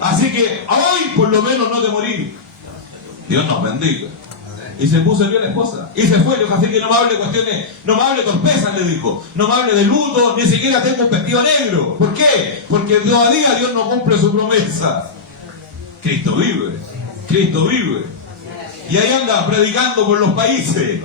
Así que hoy por lo menos no te morí. Dios nos bendiga. Y se puso bien la esposa. Y se fue, le dijo, así que no me hable cuestiones, no me hable torpezas, le dijo. No me hable de luto, ni siquiera tengo un vestido negro. ¿Por qué? Porque día a día Dios no cumple su promesa. Cristo vive. Cristo vive. Y ahí anda predicando por los países.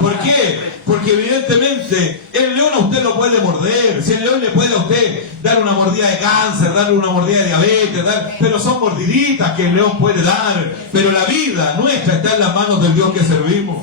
¿Por qué? Porque evidentemente el león a usted lo puede morder. Si el león le puede a usted dar una mordida de cáncer, darle una mordida de diabetes, pero son mordiditas que el león puede dar. Pero la vida nuestra está en las manos del Dios que servimos.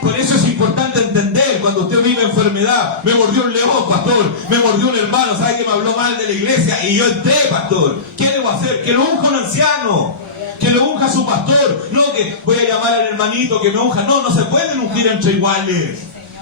Por eso es importante entender cuando usted vive enfermedad. Me mordió un león, pastor. Me mordió un hermano, ¿sabe que me habló mal de la iglesia? Y yo entré, pastor. ¿Qué debo hacer? Que lo unja un anciano. Que lo unja su pastor. No que voy a llamar al hermanito que me unja. No, no se pueden ungir entre iguales.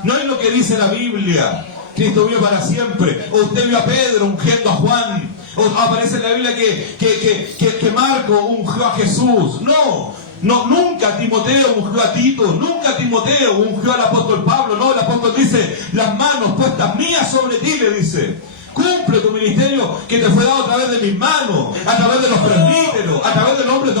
No es lo que dice la Biblia. Cristo vive para siempre. O usted vio a Pedro ungiendo a Juan. O aparece en la Biblia que Marco ungió a Jesús. No, nunca Timoteo ungió a Tito. Nunca Timoteo ungió al apóstol Pablo. No, el apóstol dice, las manos puestas mías sobre ti, le dice. Cumple tu ministerio que te fue dado a través de mis manos, a través de los presbíteros, a través de los hombres de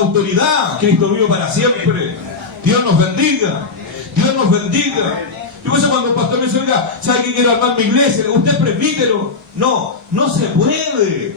autoridad. Cristo vive para siempre. Dios nos bendiga. Dios nos bendiga. Y por eso cuando el pastor me dice, oiga, ¿sabe que quiero armar mi iglesia? ¿Usted es presbítero? No, no se puede.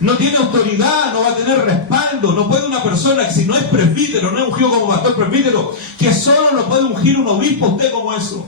No tiene autoridad, no va a tener respaldo. No puede una persona que si no es presbítero, no es ungido como pastor presbítero, que solo lo puede ungir un obispo, usted como eso.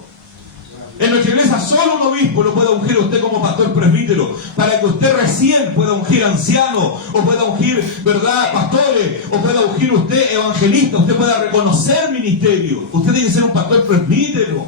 En nuestra iglesia solo un obispo lo puede ungir usted como pastor presbítero, para que usted recién pueda ungir ancianos, o pueda ungir, ¿verdad?, pastores, o pueda ungir usted evangelista, usted pueda reconocer ministerio. Usted tiene que ser un pastor presbítero.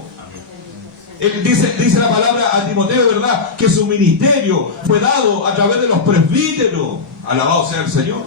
Dice la palabra a Timoteo, ¿verdad?, que su ministerio fue dado a través de los presbíteros. Alabado sea el Señor.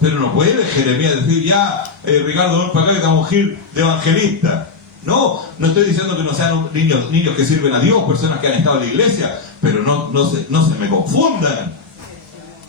Pero no puede Jeremías decir, ya, Ricardo, ven para acá que te vamos a ungir de evangelista. No estoy diciendo que no sean niños que sirven a Dios, personas que han estado en la iglesia, pero no se me confundan.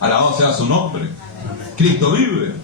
Alabado sea su nombre. Cristo vive.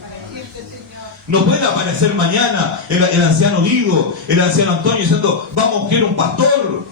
No puede aparecer mañana el anciano Guido, el anciano Antonio diciendo, vamos a buscar un pastor.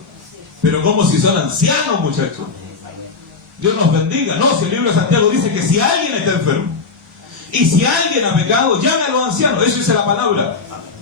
Pero como si son ancianos, muchachos. Dios nos bendiga. No, si el libro de Santiago dice que si alguien está enfermo y si alguien ha pecado, llame a los ancianos. Eso dice la palabra.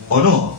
¿O no?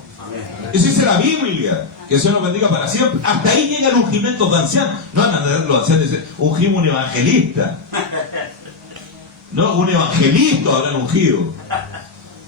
Eso dice la Biblia. Que Dios nos bendiga para siempre. Hasta ahí llega el ungimiento de ancianos. No van a los ancianos dicen, ungimos un evangelista. No, un evangelista habrán ungido.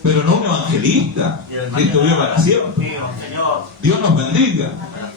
Pero no un evangelista. Cristo vive para siempre. Dios nos bendiga.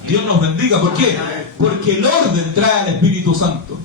Dios nos bendiga. ¿Por qué? Porque el orden trae al Espíritu Santo.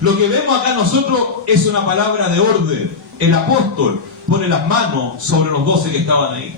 Lo que vemos acá nosotros es una palabra de orden. El apóstol pone las manos sobre los 12 que estaban ahí.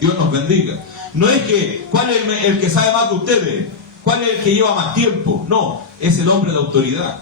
Dios nos bendiga. No es que, ¿cuál es el que sabe más que ustedes? ¿Cuál es el que lleva más tiempo? No, es el hombre de autoridad.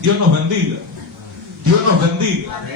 Dios nos bendiga. Dios nos bendiga.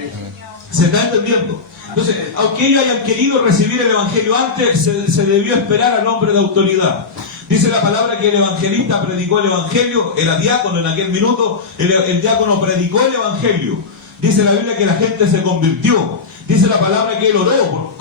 ¿Se está entendiendo? Entonces, aunque ellos hayan querido recibir el Evangelio antes, se debió esperar al hombre de autoridad. Dice la palabra que el evangelista predicó el Evangelio, era diácono en aquel minuto, el diácono predicó el Evangelio. Dice la Biblia que la gente se convirtió. Dice la palabra que él oró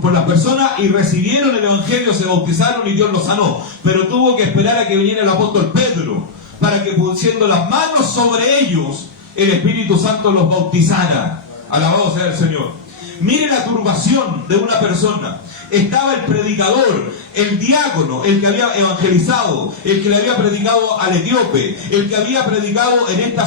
por las personas y recibieron el Evangelio, se bautizaron y Dios los sanó. Pero tuvo que esperar a que viniera el apóstol Pedro, para que pusiendo las manos sobre ellos, el Espíritu Santo los bautizara. Alabado sea el Señor. Mire la turbación de una persona. Estaba el predicador, el diácono, el que había evangelizado, el que le había predicado al etíope, el que había predicado en esta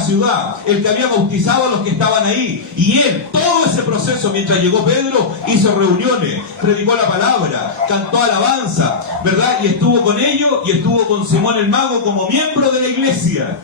ciudad, el que había bautizado a los que estaban ahí. Y él, todo ese proceso, mientras llegó Pedro, hizo reuniones, predicó la palabra, cantó alabanza, ¿verdad? Y estuvo con ellos y estuvo con Simón el Mago como miembro de la iglesia.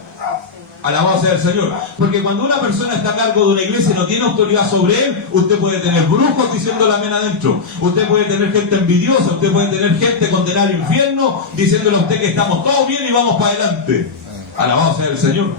Alabado sea el Señor. Porque cuando una persona está a cargo de una iglesia y no tiene autoridad sobre él, usted puede tener brujos diciéndole amén adentro. Usted puede tener gente envidiosa, usted puede tener gente condenada al infierno diciéndole a usted que estamos todos bien y vamos para adelante. Alabado sea el Señor.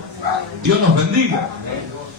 Dios nos bendiga.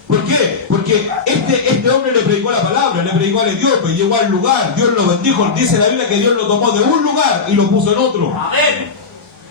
¿Por qué? Porque este hombre le predicó la palabra, le predicó al etíope, llegó al lugar, Dios lo bendijo. Dice la Biblia que Dios lo tomó de un lugar y lo puso en otro. Amén.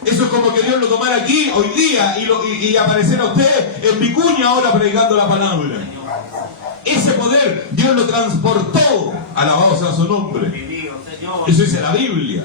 Eso es como que Dios lo tomara aquí, hoy día, y apareciera usted en Vicuña ahora predicando la palabra. Ese poder, Dios lo transportó. Alabado sea su nombre. Eso dice la Biblia.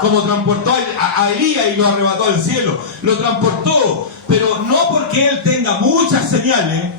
Como transportó a Elías y lo arrebató al cielo. Lo transportó. Pero no porque él tenga muchas señales,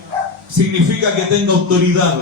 significa que tenga autoridad.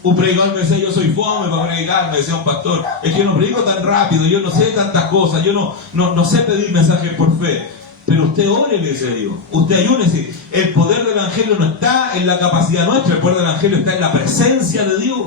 Un predicador me decía, yo soy fome para predicar, me decía un pastor, es que yo no predico tan rápido, yo no sé tantas cosas, yo no sé pedir mensajes por fe. Pero usted ore, le decía yo, usted ayúnese. El poder del Evangelio no está en la capacidad nuestra, el poder del Evangelio está en la presencia de Dios.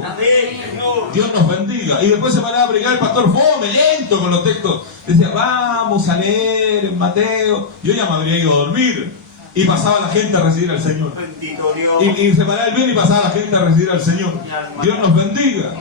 Dios nos bendiga. Y después se paraba a predicar el pastor fome, lento con los textos. Decía, vamos a leer en Mateo. Yo ya me habría ido a dormir. Y pasaba la gente a recibir al Señor. Y se paraba el bien y pasaba la gente a recibir al Señor. Dios nos bendiga.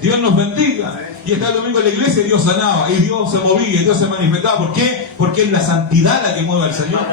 Dios nos bendiga. Y está el domingo en la iglesia y Dios sanaba. Y Dios se movía y Dios se manifestaba. ¿Por qué? Porque es la santidad la que mueve al Señor.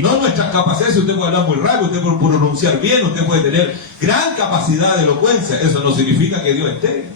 No nuestras capacidades. Usted puede hablar muy rápido, usted puede pronunciar bien, usted puede tener gran capacidad de elocuencia. Eso no significa que Dios esté.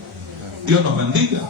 Dios nos bendiga.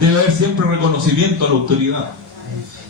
Debe haber siempre reconocimiento a la autoridad.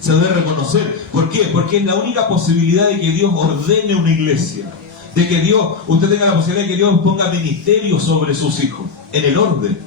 Se debe reconocer. ¿Por qué? Porque es la única posibilidad de que Dios ordene una iglesia. De que Dios, usted tenga la posibilidad de que Dios ponga ministerio sobre sus hijos. En el orden,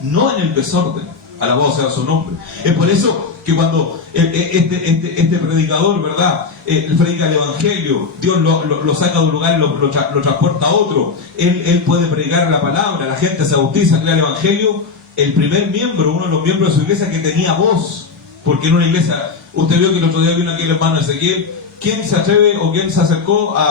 no en el desorden. Alabado sea su nombre. Es por eso que cuando este predicador, ¿verdad? Predica el Evangelio, Dios lo saca de un lugar y lo transporta a otro. Él puede predicar la palabra, la gente se bautiza, crea el Evangelio. El primer miembro, uno de los miembros de su iglesia que tenía voz. Porque en una iglesia, usted vio que el otro día vino aquí el hermano Ezequiel, ¿quién se atreve o quién se acercó a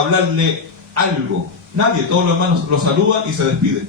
hablarle algo? Nadie, todos los hermanos lo saludan y se despiden.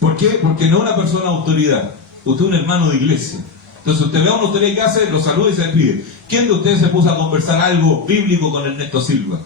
¿Por qué? Porque no es una persona de autoridad, usted es un hermano de iglesia. Entonces usted ve a una autoridad que hace, lo saluda y se despide. ¿Quién de ustedes se puso a conversar algo bíblico con Ernesto Silva?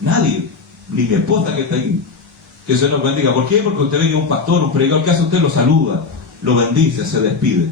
Nadie, ni mi esposa que está aquí. Que se nos bendiga. ¿Por qué? Porque usted ve que un pastor, un predicador que hace, usted lo saluda, lo bendice, se despide.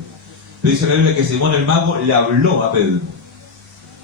Pero dice la Biblia que Simón el Mago le habló a Pedro.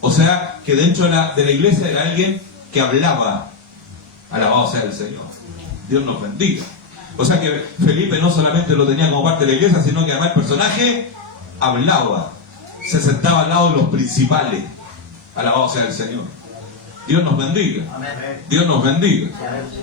O sea, que dentro de la iglesia era alguien que hablaba. Alabado sea el Señor. Dios nos bendiga. O sea que Felipe no solamente lo tenía como parte de la iglesia, sino que además el personaje hablaba, se sentaba al lado de los principales. Alabado sea el Señor. Dios nos bendiga. Dios nos bendiga.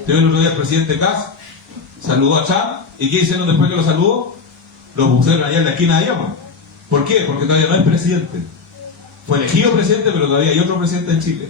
El otro día el presidente Kass saludó a Cham, ¿y qué hicieron después que lo saludó? Lo pusieron allá en la esquina de Llama. ¿Por qué? Porque todavía no es presidente. Fue elegido presidente, pero todavía hay otro presidente en Chile.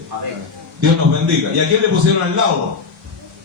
Dios nos bendiga. ¿Y a quién le pusieron al lado?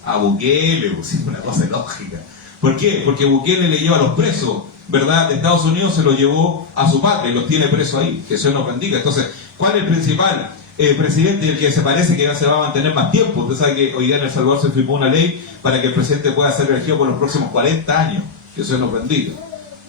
A Bukele, pusieron una cosa lógica. ¿Por qué? Porque Bukele le lleva a los presos, ¿verdad? De Estados Unidos se los llevó a su patria y los tiene presos ahí. Que Dios nos bendiga. Entonces, ¿cuál es el principal presidente y el que se parece que ya se va a mantener más tiempo? Usted sabe que hoy día en El Salvador se firmó una ley para que el presidente pueda ser elegido por los próximos 40 años. Que Dios nos bendiga.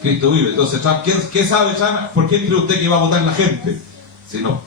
Cristo vive. Entonces, Trump, ¿qué sabe Trump? ¿Por qué cree usted que va a votar la gente? Si no,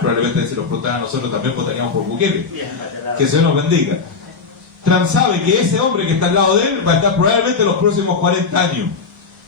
probablemente si nos preguntaran a nosotros también votaríamos por Bukele. Que Dios nos bendiga. Trump sabe que ese hombre que está al lado de él va a estar probablemente los próximos 40 años.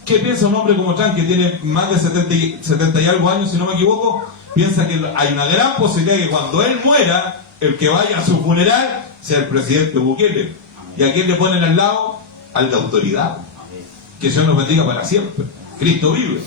¿Qué piensa un hombre como Trump que tiene más de 70 y algo años, si no me equivoco? Piensa que hay una gran posibilidad de que cuando él muera, el que vaya a su funeral sea el presidente Bukele. ¿Y a quién le ponen al lado? Al de autoridad. Que Dios nos bendiga para siempre. Cristo vive.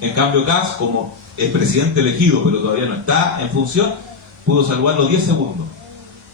En cambio, Kass, como es presidente elegido, pero todavía no está en función, pudo saludarlo 10 segundos.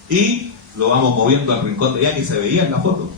Y lo vamos moviendo al rincón de allá, ni se veía en la foto.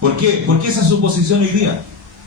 ¿Por qué? Porque esa es su posición hoy día.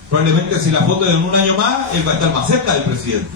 Probablemente si la foto es en un año más, él va a estar más cerca del presidente.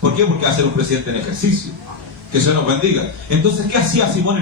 ¿Por qué? Porque va a ser un presidente en ejercicio. Que Dios nos bendiga. Entonces, ¿qué hacía Simón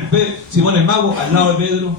el Mago al lado de Pedro?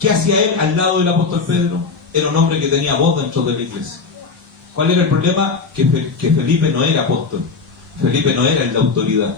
¿Qué hacía él al lado del apóstol Pedro? Era un hombre que tenía voz dentro de la iglesia. ¿Cuál era el problema? Que Felipe no era apóstol. Felipe no era el de autoridad.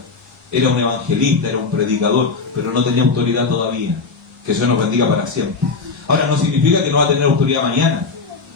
Era un evangelista, era un predicador, pero no tenía autoridad todavía. Que Dios nos bendiga para siempre. Ahora, no significa que no va a tener autoridad mañana.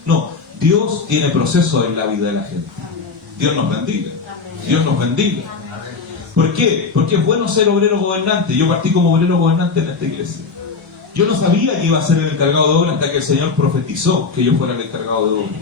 No, Dios tiene procesos en la vida de la gente. Dios nos bendiga. Dios nos bendiga. ¿Por qué? Porque es bueno ser obrero gobernante. Yo partí como obrero gobernante en esta iglesia. Yo no sabía que iba a ser el encargado de obra hasta que el Señor profetizó que yo fuera el encargado de obra.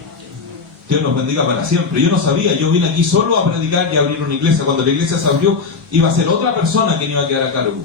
Dios nos bendiga para siempre. Yo no sabía, yo vine aquí solo a predicar y a abrir una iglesia. Cuando la iglesia se abrió, iba a ser otra persona quien iba a quedar a cargo.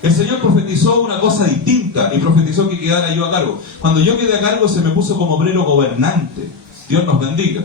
El Señor profetizó una cosa distinta y profetizó que quedara yo a cargo. Cuando yo quedé a cargo se me puso como obrero gobernante. Dios nos bendiga.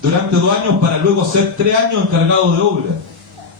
Durante 2 años para luego ser 3 años encargado de obra.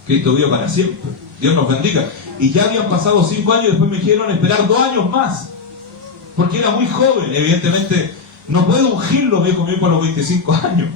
Cristo vive para siempre. Dios nos bendiga. Y ya habían pasado 5 años y después me dijeron esperar 2 años más. Porque era muy joven. Evidentemente no puedo ungirlo, me dijo mi hijo a los 25 años.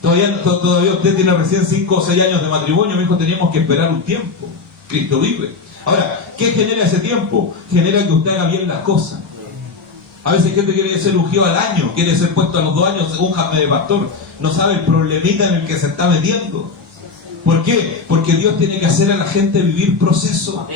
Todavía usted tiene recién 5 o 6 años de matrimonio. Me dijo teníamos que esperar un tiempo. Cristo vive. Ahora, ¿qué genera ese tiempo? Genera que usted haga bien las cosas. A veces gente quiere ser ungido al año, quiere ser puesto a los 2 años, únjame de pastor. No sabe el problemita en el que se está metiendo. ¿Por qué? Porque Dios tiene que hacer a la gente vivir proceso.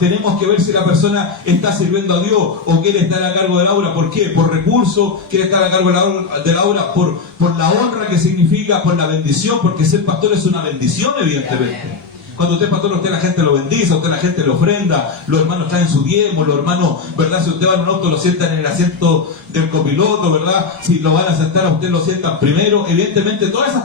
Tenemos que ver si la persona está sirviendo a Dios o quiere estar a cargo de la obra. ¿Por qué? Por recursos, quiere estar a cargo de la obra, por la honra que significa, por la bendición, porque ser pastor es una bendición, evidentemente. Cuando usted es pastor, usted la gente lo bendice, usted la gente le ofrenda, los hermanos traen su diezmo, los hermanos, ¿verdad? Si usted va en un auto, lo sientan en el asiento del copiloto, ¿verdad? Si lo van a sentar a usted, lo sientan primero. Evidentemente, todas esas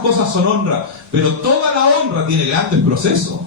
cosas son honra, pero toda la honra tiene grandes procesos.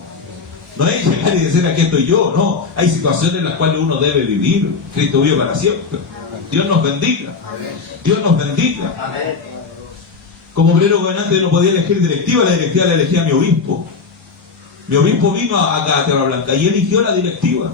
No hay llegar y decir, aquí estoy yo, no. Hay situaciones en las cuales uno debe vivir. Cristo vive para siempre. Dios nos bendiga. Dios nos bendiga. Como obrero gobernante yo no podía elegir directiva, la directiva la elegía mi obispo. Mi obispo vino acá a Tierra Blanca y eligió la directiva.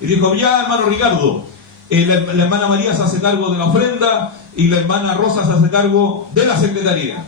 Y dijo, ya hermano Ricardo, la hermana María se hace cargo de la ofrenda y la hermana Rosa se hace cargo de la secretaría.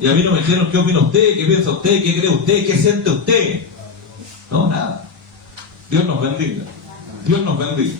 Y a mí no me dijeron qué opina usted, qué piensa usted, qué cree usted, qué siente usted. No, nada. Dios nos bendiga. Dios nos bendiga.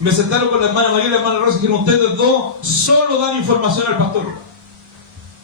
Me sentaron con la hermana María y la hermana Rosa y dijeron, ustedes dos solo dan información al pastor,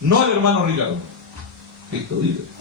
no al hermano Ricardo. Cristo vive.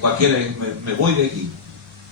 Cualquiera, me voy de aquí,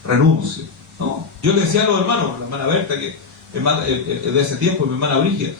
renuncio. ¿No? Yo le decía a los hermanos, la hermana Berta, que de ese tiempo, mi hermana Brígida,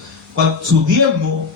su diezmo,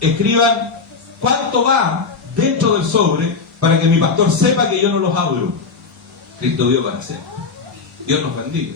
escriban cuánto va dentro del sobre para que mi pastor sepa que yo no los abro. Cristo dio para hacer. Dios nos bendiga.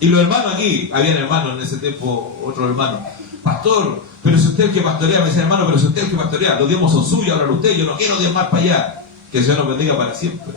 Y los hermanos aquí, habían hermanos en ese tiempo, otros hermanos, pastor, pero si usted es el que pastorea, me decía hermano, pero si usted es el que pastorea, los diezmos son suyos, ahora usted, yo no quiero diezmar para allá. Que el Señor nos bendiga para siempre.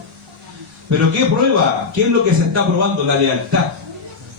Pero ¿qué prueba? ¿Qué es lo que se está probando? La lealtad,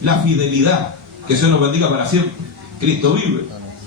la fidelidad. Que el Señor nos bendiga para siempre. Cristo vive.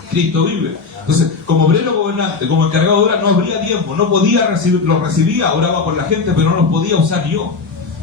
Cristo vive. Entonces, como obrero gobernante, como encargado de obra, no habría tiempo, no podía recibir, los recibía, oraba por la gente, pero no los podía usar yo.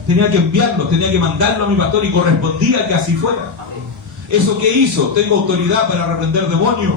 Tenía que enviarlos, tenía que mandarlos a mi pastor y correspondía que así fuera. ¿Eso qué hizo? Tengo autoridad para reprender demonios.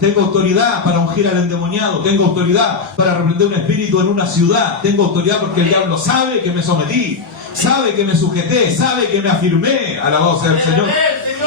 Tengo autoridad para ungir al endemoniado. Tengo autoridad para reprender un espíritu en una ciudad. Tengo autoridad porque el diablo sabe que me sometí, sabe que me sujeté, sabe que me afirmé. Alabado sea el Señor.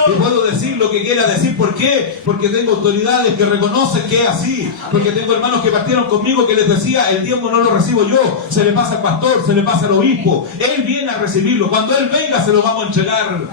Y puedo decir lo que quiera decir. ¿Por qué? Porque tengo autoridades que reconocen que es así. Porque tengo hermanos que partieron conmigo que les decía, el diezmo no lo recibo yo, se le pasa al pastor, se le pasa al obispo. Él viene a recibirlo. Cuando Él venga se lo vamos a entregar.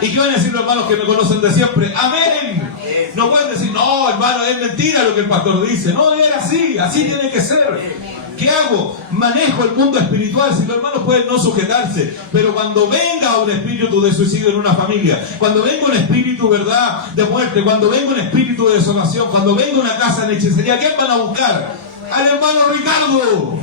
¿Y qué van a decir los hermanos que me conocen de siempre? ¡Amén! No pueden decir, no, hermano, es mentira lo que el pastor dice. No, es así, así tiene que ser. ¿Qué hago? Manejo el mundo espiritual. Si los hermanos pueden no sujetarse, pero cuando venga un espíritu de suicidio en una familia, cuando venga un espíritu, verdad, de muerte, cuando venga un espíritu de desolación, cuando venga una casa en hechicería, ¿quién van a buscar? Al hermano Ricardo.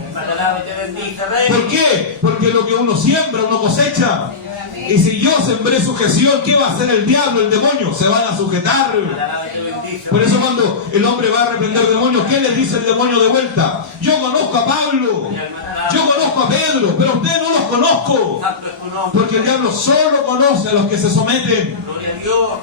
¿Por qué? Porque lo que uno siembra, uno cosecha. Y si yo sembré sujeción, ¿qué va a hacer el diablo, el demonio? Se van a sujetar. Por eso cuando el hombre va a reprender demonios, ¿qué le dice el demonio de vuelta? Yo conozco a Pablo, yo conozco a Pedro, pero ustedes no los conozco. Porque el diablo solo conoce a los que se someten.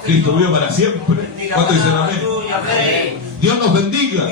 Cristo vive para siempre. ¿Cuánto dicen amén? Dios nos bendiga.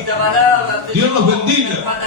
Dios nos bendiga.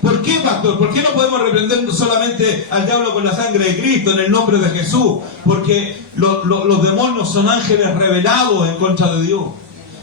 ¿Por qué, pastor? ¿Por qué no podemos reprender solamente al diablo con la sangre de Cristo en el nombre de Jesús? Porque los demonios son ángeles rebelados en contra de Dios.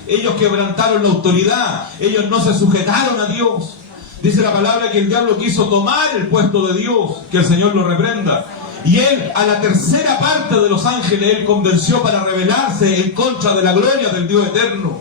Ellos quebrantaron la autoridad. Ellos no se sujetaron a Dios. Dice la palabra que el diablo quiso tomar el puesto de Dios. Que el Señor lo reprenda. Y él, a la tercera parte de los ángeles, él convenció para rebelarse en contra de la gloria del Dios eterno.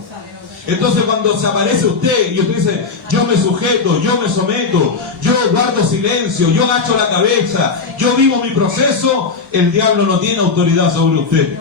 Entonces cuando se aparece usted y usted dice, yo me sujeto, yo me someto, yo guardo silencio, yo agacho la cabeza, yo vivo mi proceso, el diablo no tiene autoridad sobre usted.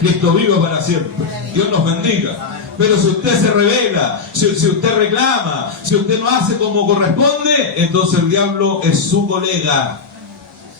Cristo vive para siempre. Dios nos bendiga. Pero si usted se revela, si usted reclama, si usted no hace como corresponde, entonces el diablo es su colega.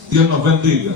Dios nos bendiga.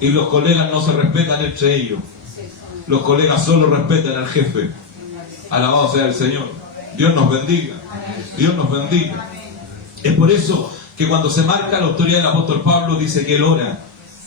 Y los colegas no se respetan entre ellos. Los colegas solo respetan al jefe. Alabado sea el Señor. Dios nos bendiga. Dios nos bendiga. Es por eso que cuando se marca la autoridad del apóstol Pablo, dice que él ora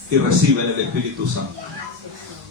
y recibe en el Espíritu Santo.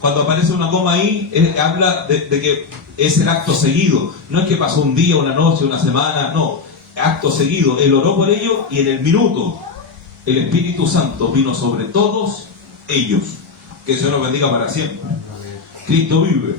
Cuando aparece una coma ahí, habla de que es el acto seguido. No es que pasó un día, una noche, una semana. No, acto seguido. Él oró por ellos y en el minuto el Espíritu Santo vino sobre todos ellos. Que el Señor nos bendiga para siempre. Cristo vive.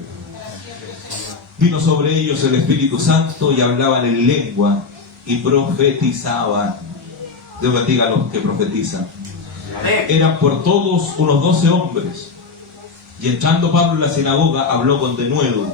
Vino sobre ellos el Espíritu Santo y hablaban en lengua y profetizaban. Dios bendiga a los que profetizan. Eran por todos unos 12 hombres. Y entrando Pablo en la sinagoga, habló con denuedo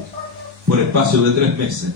por espacio de 3 meses,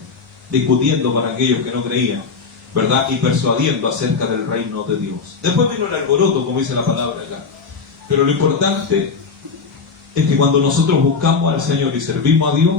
discutiendo con aquellos que no creían, ¿verdad? Y persuadiendo acerca del reino de Dios. Después vino el alboroto, como dice la palabra acá. Pero lo importante es que cuando nosotros buscamos al Señor y servimos a Dios,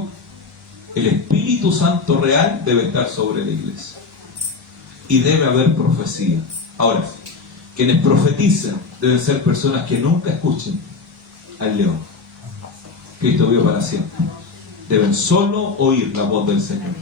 el Espíritu Santo real debe estar sobre la iglesia. Y debe haber profecía. Ahora, quienes profetizan deben ser personas que nunca escuchen al león. Cristo vive para siempre. Deben solo oír la voz del Señor.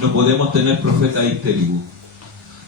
No podemos tener profetas histéricos.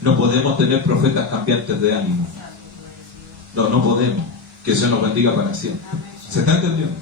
No podemos tener profetas cambiantes de ánimo. No podemos. Que Dios nos bendiga para siempre. ¿Se está entendiendo?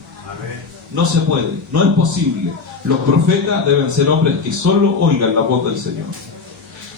No se puede, no es posible. Los profetas deben ser hombres que solo oigan la voz del Señor.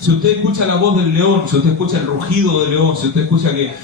Si usted escucha la voz del león, si usted escucha el rugido del león, si usted escucha que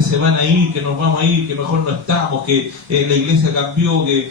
se van a ir, que nos vamos a ir, que mejor no estamos, que la iglesia cambió, que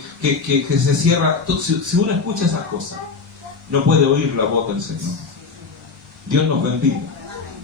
se cierra. Si uno escucha esas cosas, no puede oír la voz del Señor. Dios nos bendiga.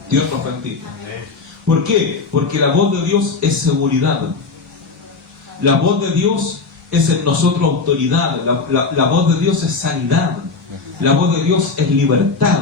Dios nos bendiga. ¿Por qué? Porque la voz de Dios es seguridad. La voz de Dios es en nosotros autoridad. La voz de Dios es sanidad. La voz de Dios es libertad.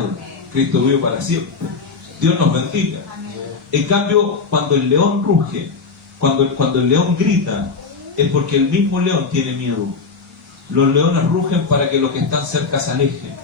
Cristo vive para siempre. Dios nos bendiga. En cambio, cuando el león ruge, cuando el león grita, es porque el mismo león tiene miedo. Los leones rugen para que los que están cerca se alejen.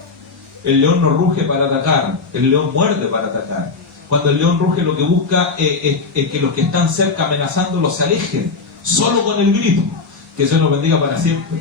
El león no ruge para atacar, el león muerde para atacar. Cuando el león ruge, lo que busca es que los que están cerca amenazándolo se alejen, solo con el grito. Que Dios nos bendiga para siempre.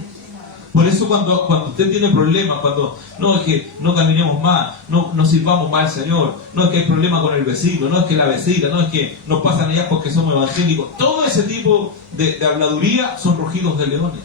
Por eso cuando usted tiene problemas, cuando no es que no caminemos más, no sirvamos más al Señor, no es que hay problemas con el vecino, no es que la vecina, no es que nos pasan allá porque somos evangélicos, todo ese tipo de habladuría son rugidos de leones.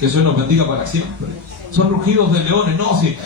Que Dios nos bendiga para siempre. Son rugidos de leones. No, si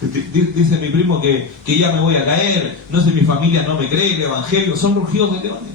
dice mi primo que ya me voy a caer, no sé, mi familia no me cree el evangelio, son rugidos de leones.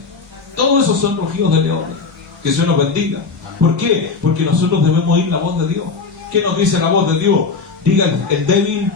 Todos esos son rugidos de leones. Que Dios nos bendiga. ¿Por qué? Porque nosotros debemos oír la voz de Dios. ¿Qué nos dice la voz de Dios? Diga el débil,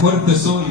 fuerte soy.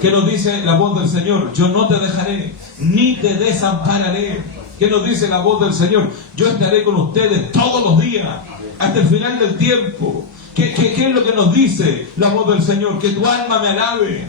¿Qué nos dice la voz del Señor? Yo no te dejaré, ni te desampararé. ¿Qué nos dice la voz del Señor? Yo estaré con ustedes todos los días, hasta el final del tiempo. ¿Qué es lo que nos dice la voz del Señor? Que tu alma me alabe,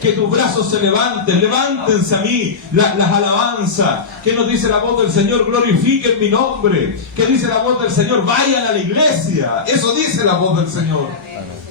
que tus brazos se levanten, levántense a mí las alabanzas. ¿Qué nos dice la voz del Señor? Glorifiquen mi nombre. ¿Qué dice la voz del Señor? Vayan a la iglesia. Eso dice la voz del Señor.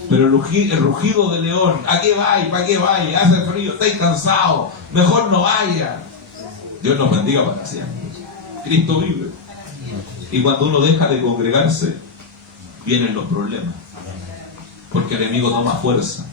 Pero el rugido de león, ¿a qué vais? ¿Para qué vais? Hace frío, estáis cansados, mejor no vayan. Dios nos bendiga para siempre. Cristo vive. Y cuando uno deja de congregarse, vienen los problemas. Porque el enemigo toma fuerza.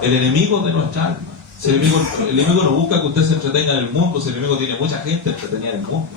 El enemigo de nuestra alma. El enemigo no busca que usted se entretenga en el mundo. El enemigo tiene mucha gente entretenida en el mundo.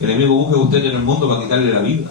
El enemigo busca que usted en el mundo para quitarle la vida,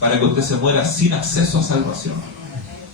para que usted se muera sin acceso a salvación.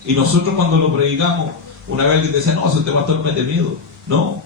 Y nosotros cuando lo predicamos, una vez alguien decía, no, si este pastor mete miedo. No,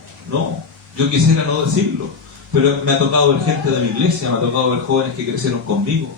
yo quisiera no decirlo, pero me ha tocado ver gente de mi iglesia, me ha tocado ver jóvenes que crecieron conmigo,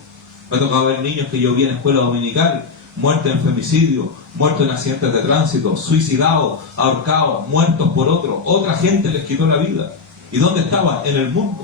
me ha tocado ver niños que yo vi en escuela dominical, muertos en femicidio, muertos en accidentes de tránsito, suicidados, ahorcados, muertos por otros. Otra gente les quitó la vida. ¿Y dónde estaban? En el mundo.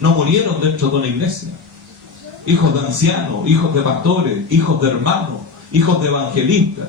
No murieron dentro de una iglesia. Hijos de ancianos, hijos de pastores, hijos de hermanos, hijos de evangelistas,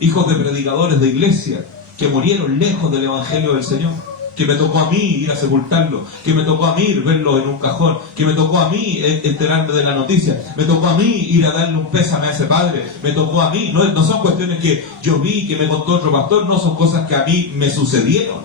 hijos de predicadores de iglesia, que murieron lejos del evangelio del Señor. Que me tocó a mí ir a sepultarlo, que me tocó a mí verlo en un cajón, que me tocó a mí enterarme de la noticia, me tocó a mí ir a darle un pésame a ese padre, me tocó a mí. No son cuestiones que yo vi, que me contó otro pastor, no son cosas que a mí me sucedieron.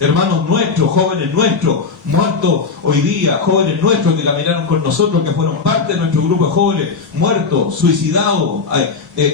Hermanos nuestros, jóvenes nuestros, muertos hoy día, jóvenes nuestros que caminaron con nosotros, que fueron parte de nuestro grupo de jóvenes, muertos, suicidados,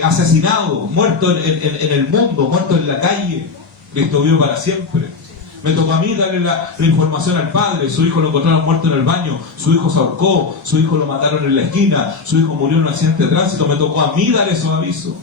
asesinados, muertos en el mundo, muertos en la calle. Cristo vive para siempre. Me tocó a mí darle la información al padre. Su hijo lo encontraron muerto en el baño, su hijo se ahorcó, su hijo lo mataron en la esquina, su hijo murió en un accidente de tránsito. Me tocó a mí dar esos avisos.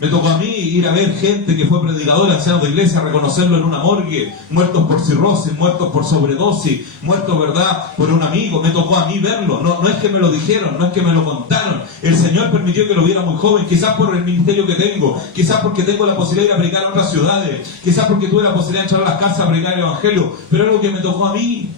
Me tocó a mí ir a ver gente que fue predicadora, ancianos de iglesia, reconocerlo en una morgue, muertos por cirrosis, muertos por sobredosis, muertos, ¿verdad?, por un amigo. Me tocó a mí verlo. No es que me lo dijeron, no es que me lo contaron. El Señor permitió que lo viera muy joven, quizás por el ministerio que tengo, quizás porque tengo la posibilidad de ir a predicar a otras ciudades, quizás porque tuve la posibilidad de entrar a las casas a predicar el evangelio, pero algo que me tocó a mí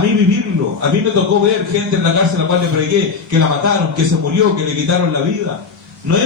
vivirlo. A mí me tocó ver gente en la cárcel a la cual le prediqué, que la mataron, que se murió, que le quitaron la vida. No es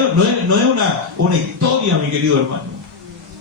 una historia, mi querido hermano.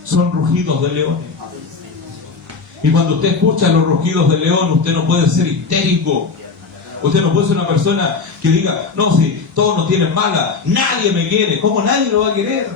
Son rugidos de leones. Y cuando usted escucha los rugidos de león, usted no puede ser histérico. Usted no puede ser una persona que diga, no, si todos nos tienen mala, nadie me quiere. ¿Cómo nadie lo va a querer?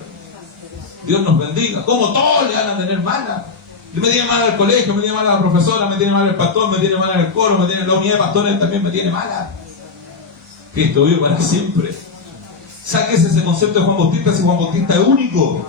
Dios nos bendiga. ¿Cómo todos le van a tener mala? Me tiene mala el colegio, me tiene mala la profesora, me tiene mala el pastor, me tiene mala el coro, me tiene la unidad de pastores, también me tiene mala. Cristo vive para siempre. Sáquese ese concepto de Juan Bautista, si Juan Bautista es único.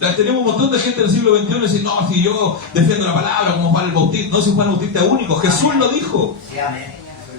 Tenemos un montón de gente del siglo XXI que dice, no, si yo defiendo la palabra como Juan el Bautista. No, si Juan Bautista es único, Jesús lo dijo.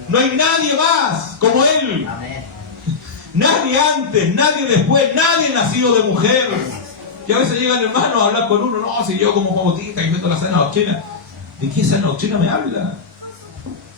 No hay nadie más como él. Nadie antes, nadie después, nadie nacido de mujer. Y a veces llegan hermanos a hablar con uno, no, si yo como Juan Bautista que meto la sana doctrina. ¿De qué sana doctrina me habla?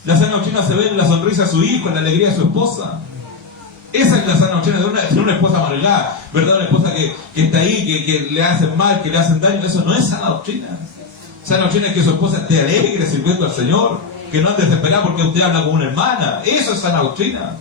La sana doctrina se ve en la sonrisa de su hijo, en la alegría de su esposa. Esa es la sana doctrina de una esposa amargada, ¿verdad? Una esposa que está ahí, que le hacen mal, que le hacen daño. Eso no es sana doctrina. Sana doctrina es que su esposa esté alegre sirviendo al Señor, que no ande desesperada porque usted habla con una hermana. Eso es sana doctrina.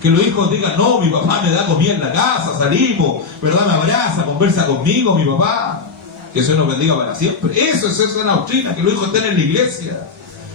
Que los hijos digan, no, mi papá me da comida en la casa, salimos, ¿verdad? Me abraza, conversa conmigo, mi papá. Que Dios nos bendiga para siempre. Eso es sana doctrina, que los hijos estén en la iglesia,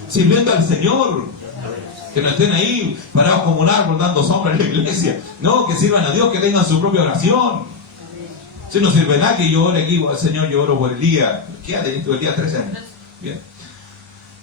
sirviendo al Señor. Que no estén ahí parados como un árbol dando sombra en la iglesia. No, que sirvan a Dios, que tengan su propia oración. Si no sirve nada que yo ore aquí, Señor, yo oro por Elías. ¿Qué ha tenido Elías? 13 años. Bien.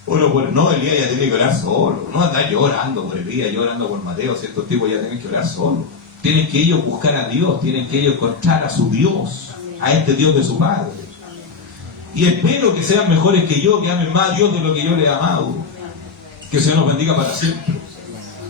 Oro por... No, Elías ya tiene que orar solo. No andar llorando por Elías, llorando por Mateo. Si estos tipos ya tienen que orar solo. Tienen que ellos buscar a Dios, tienen que ellos encontrar a su Dios, a este Dios de su Padre. Y espero que sean mejores que yo, que amen más a Dios de lo que yo le he amado. Que el Señor nos bendiga para siempre.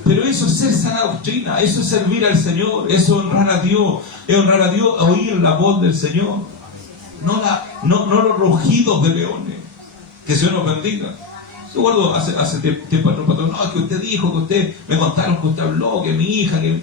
Pero eso es ser sana doctrina, eso es servir al Señor, eso es honrar a Dios, oír la voz del Señor. No los rugidos de leones. Que el Señor nos bendiga. Yo guardo hace tiempo al pastor, no, que usted dijo, que usted me contaron que usted habló, que mi hija, que... Yo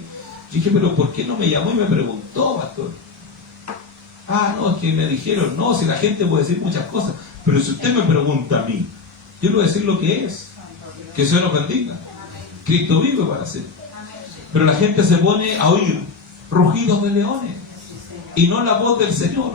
dije, pero ¿por qué no me llamó y me preguntó, pastor? Ah, no, es que me dijeron, no, si la gente puede decir muchas cosas, pero si usted me pregunta a mí, yo le voy a decir lo que es. Que el Señor nos bendiga. Cristo vive para siempre. Pero la gente se pone a oír rugidos de leones y no la voz del Señor.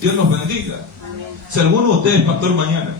Dios nos bendiga. Si alguno de ustedes es pastor mañana,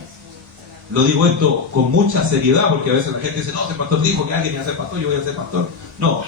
lo digo esto con mucha seriedad, porque a veces la gente dice, no, si el pastor dijo que alguien iba a ser pastor, yo voy a ser pastor. No,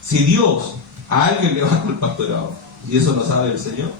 si Dios a alguien le va con el pastorado, y eso lo sabe el Señor,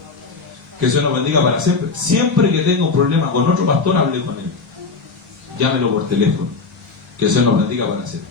que el Señor nos bendiga para siempre. Siempre que tenga un problema con otro pastor, hable con él. Llámelo por teléfono. Que el Señor nos bendiga para siempre.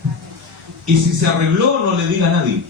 Y si se arregló, no le diga a nadie.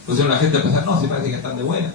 Entonces la gente empieza, no, si parece que están de buena.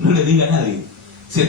No le diga a nadie. Si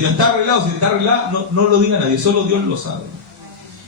no está arreglado, si está arreglado, no lo diga a nadie. Solo Dios lo sabe.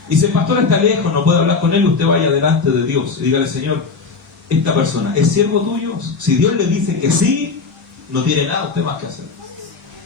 Y si el pastor está lejos, no puede hablar con él, usted vaya delante de Dios y dígale, Señor, esta persona es siervo tuyo. Si Dios le dice que sí, no tiene nada usted más que hacer.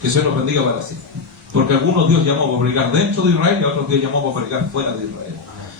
Que el Señor nos bendiga para siempre. Porque a algunos Dios llamó para predicar dentro de Israel y a otros Dios llamó para predicar fuera de Israel.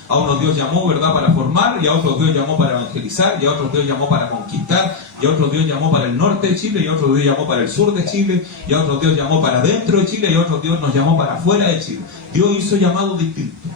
A unos Dios llamó, ¿verdad?, para formar, y a otros Dios llamó para evangelizar, y a otros Dios llamó para conquistar, y a otros Dios llamó para el norte de Chile, y a otros Dios llamó para el sur de Chile, y a otros Dios llamó para dentro de Chile, y a otros Dios nos llamó para afuera de Chile. Dios hizo llamados distintos.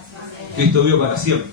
Cristo vive para siempre.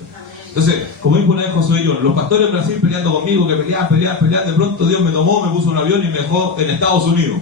Entonces, como dijo una vez Josué John, los pastores de Brasil peleando conmigo, que peleaban, de pronto Dios me tomó, me puso un avión y me dejó en Estados Unidos.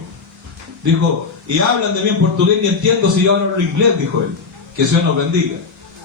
Dijo, y hablan de mí en portugués, ni entiendo si yo hablo inglés, dijo él. Que Dios nos bendiga.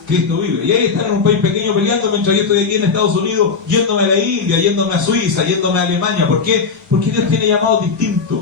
Cristo vive. Y ahí están en un país pequeño peleando mientras yo estoy aquí en Estados Unidos, yéndome a la India, yéndome a Suiza, yéndome a Alemania. ¿Por qué? Porque Dios tiene llamados distintos.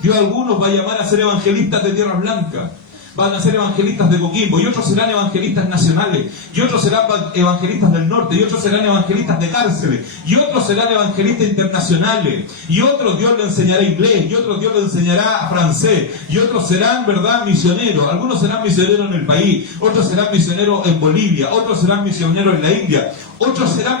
Dios a algunos va a llamar a ser evangelistas de Tierra Blanca, van a ser evangelistas de Coquimbo, y otros serán evangelistas nacionales, y otros serán evangelistas del norte, y otros serán evangelistas de cárceles, y otros serán evangelistas internacionales, y otros Dios le enseñará inglés, y otros Dios le enseñará francés, y otros serán, ¿verdad?, misioneros. Algunos serán misioneros en el país, otros serán misioneros en Bolivia, otros serán misioneros en la India, otros serán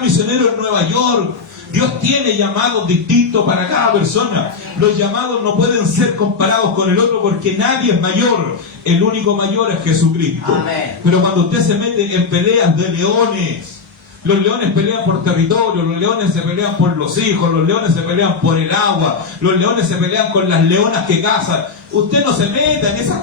misioneros en Nueva York. Dios tiene llamados distintos para cada persona. Los llamados no pueden ser comparados con el otro porque nadie es mayor. El único mayor es Jesucristo. Amén. Pero cuando usted se mete en peleas de leones, los leones pelean por territorio, los leones se pelean por los hijos, los leones se pelean por el agua, los leones se pelean con las leonas que cazan. Usted no se meta en esas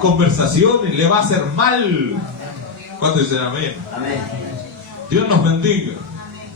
conversaciones, le va a hacer mal. ¿Cuántos dicen amén? Amén. Dios nos bendiga.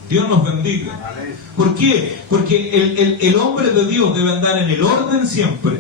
Dios nos bendiga. ¿Por qué? Porque el hombre de Dios debe andar en el orden siempre.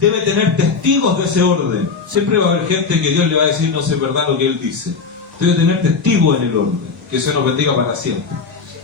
Debe tener testigos de ese orden. Siempre va a haber gente que Dios le va a decir no sé verdad lo que Él dice. Debe tener testigos en el orden. Que se nos bendiga para siempre.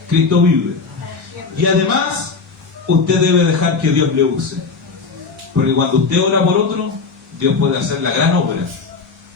Cristo vive. Y además, usted debe dejar que Dios le use. Porque cuando usted ora por otro, Dios puede hacer la gran obra,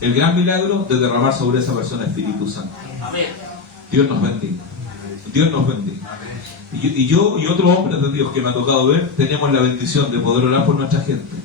el gran milagro de derramar sobre esa persona Espíritu Santo. Amén. Dios nos bendiga. Dios nos bendiga. Y yo y otros hombres de Dios que me ha tocado ver, tenemos la bendición de poder orar por nuestra gente.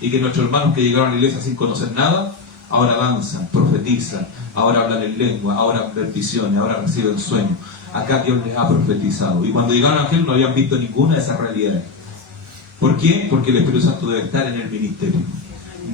Y que nuestros hermanos que llegaron a la iglesia sin conocer nada, ahora avanzan, profetizan, ahora hablan en lengua, ahora ven visiones, ahora reciben sueños. Acá Dios les ha profetizado. Y cuando llegaron a Ángel no habían visto ninguna de esas realidades. ¿Por qué? Porque el Espíritu Santo debe estar en el ministerio.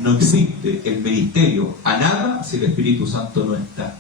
No existe el ministerio a nada si el Espíritu Santo no está.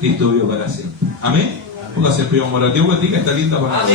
Cristo vive para siempre. Amén. Póngase el primo moral. Dios bendiga esta linda palabra.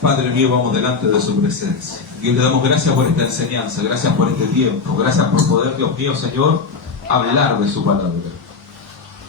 Padre mío, vamos delante de su presencia. Y le damos gracias por esta enseñanza, gracias por este tiempo, gracias por poder, Dios mío, Señor, hablar de su palabra.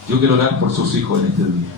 Yo quiero orar por sus hijos en este día.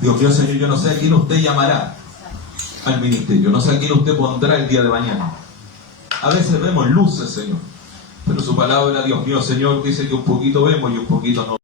Dios mío, Señor, yo no sé a quién usted llamará al ministerio, no sé a quién usted pondrá el día de mañana. A veces vemos luces, Señor, pero su palabra, Dios mío, Señor, dice que un poquito vemos y un poquito no.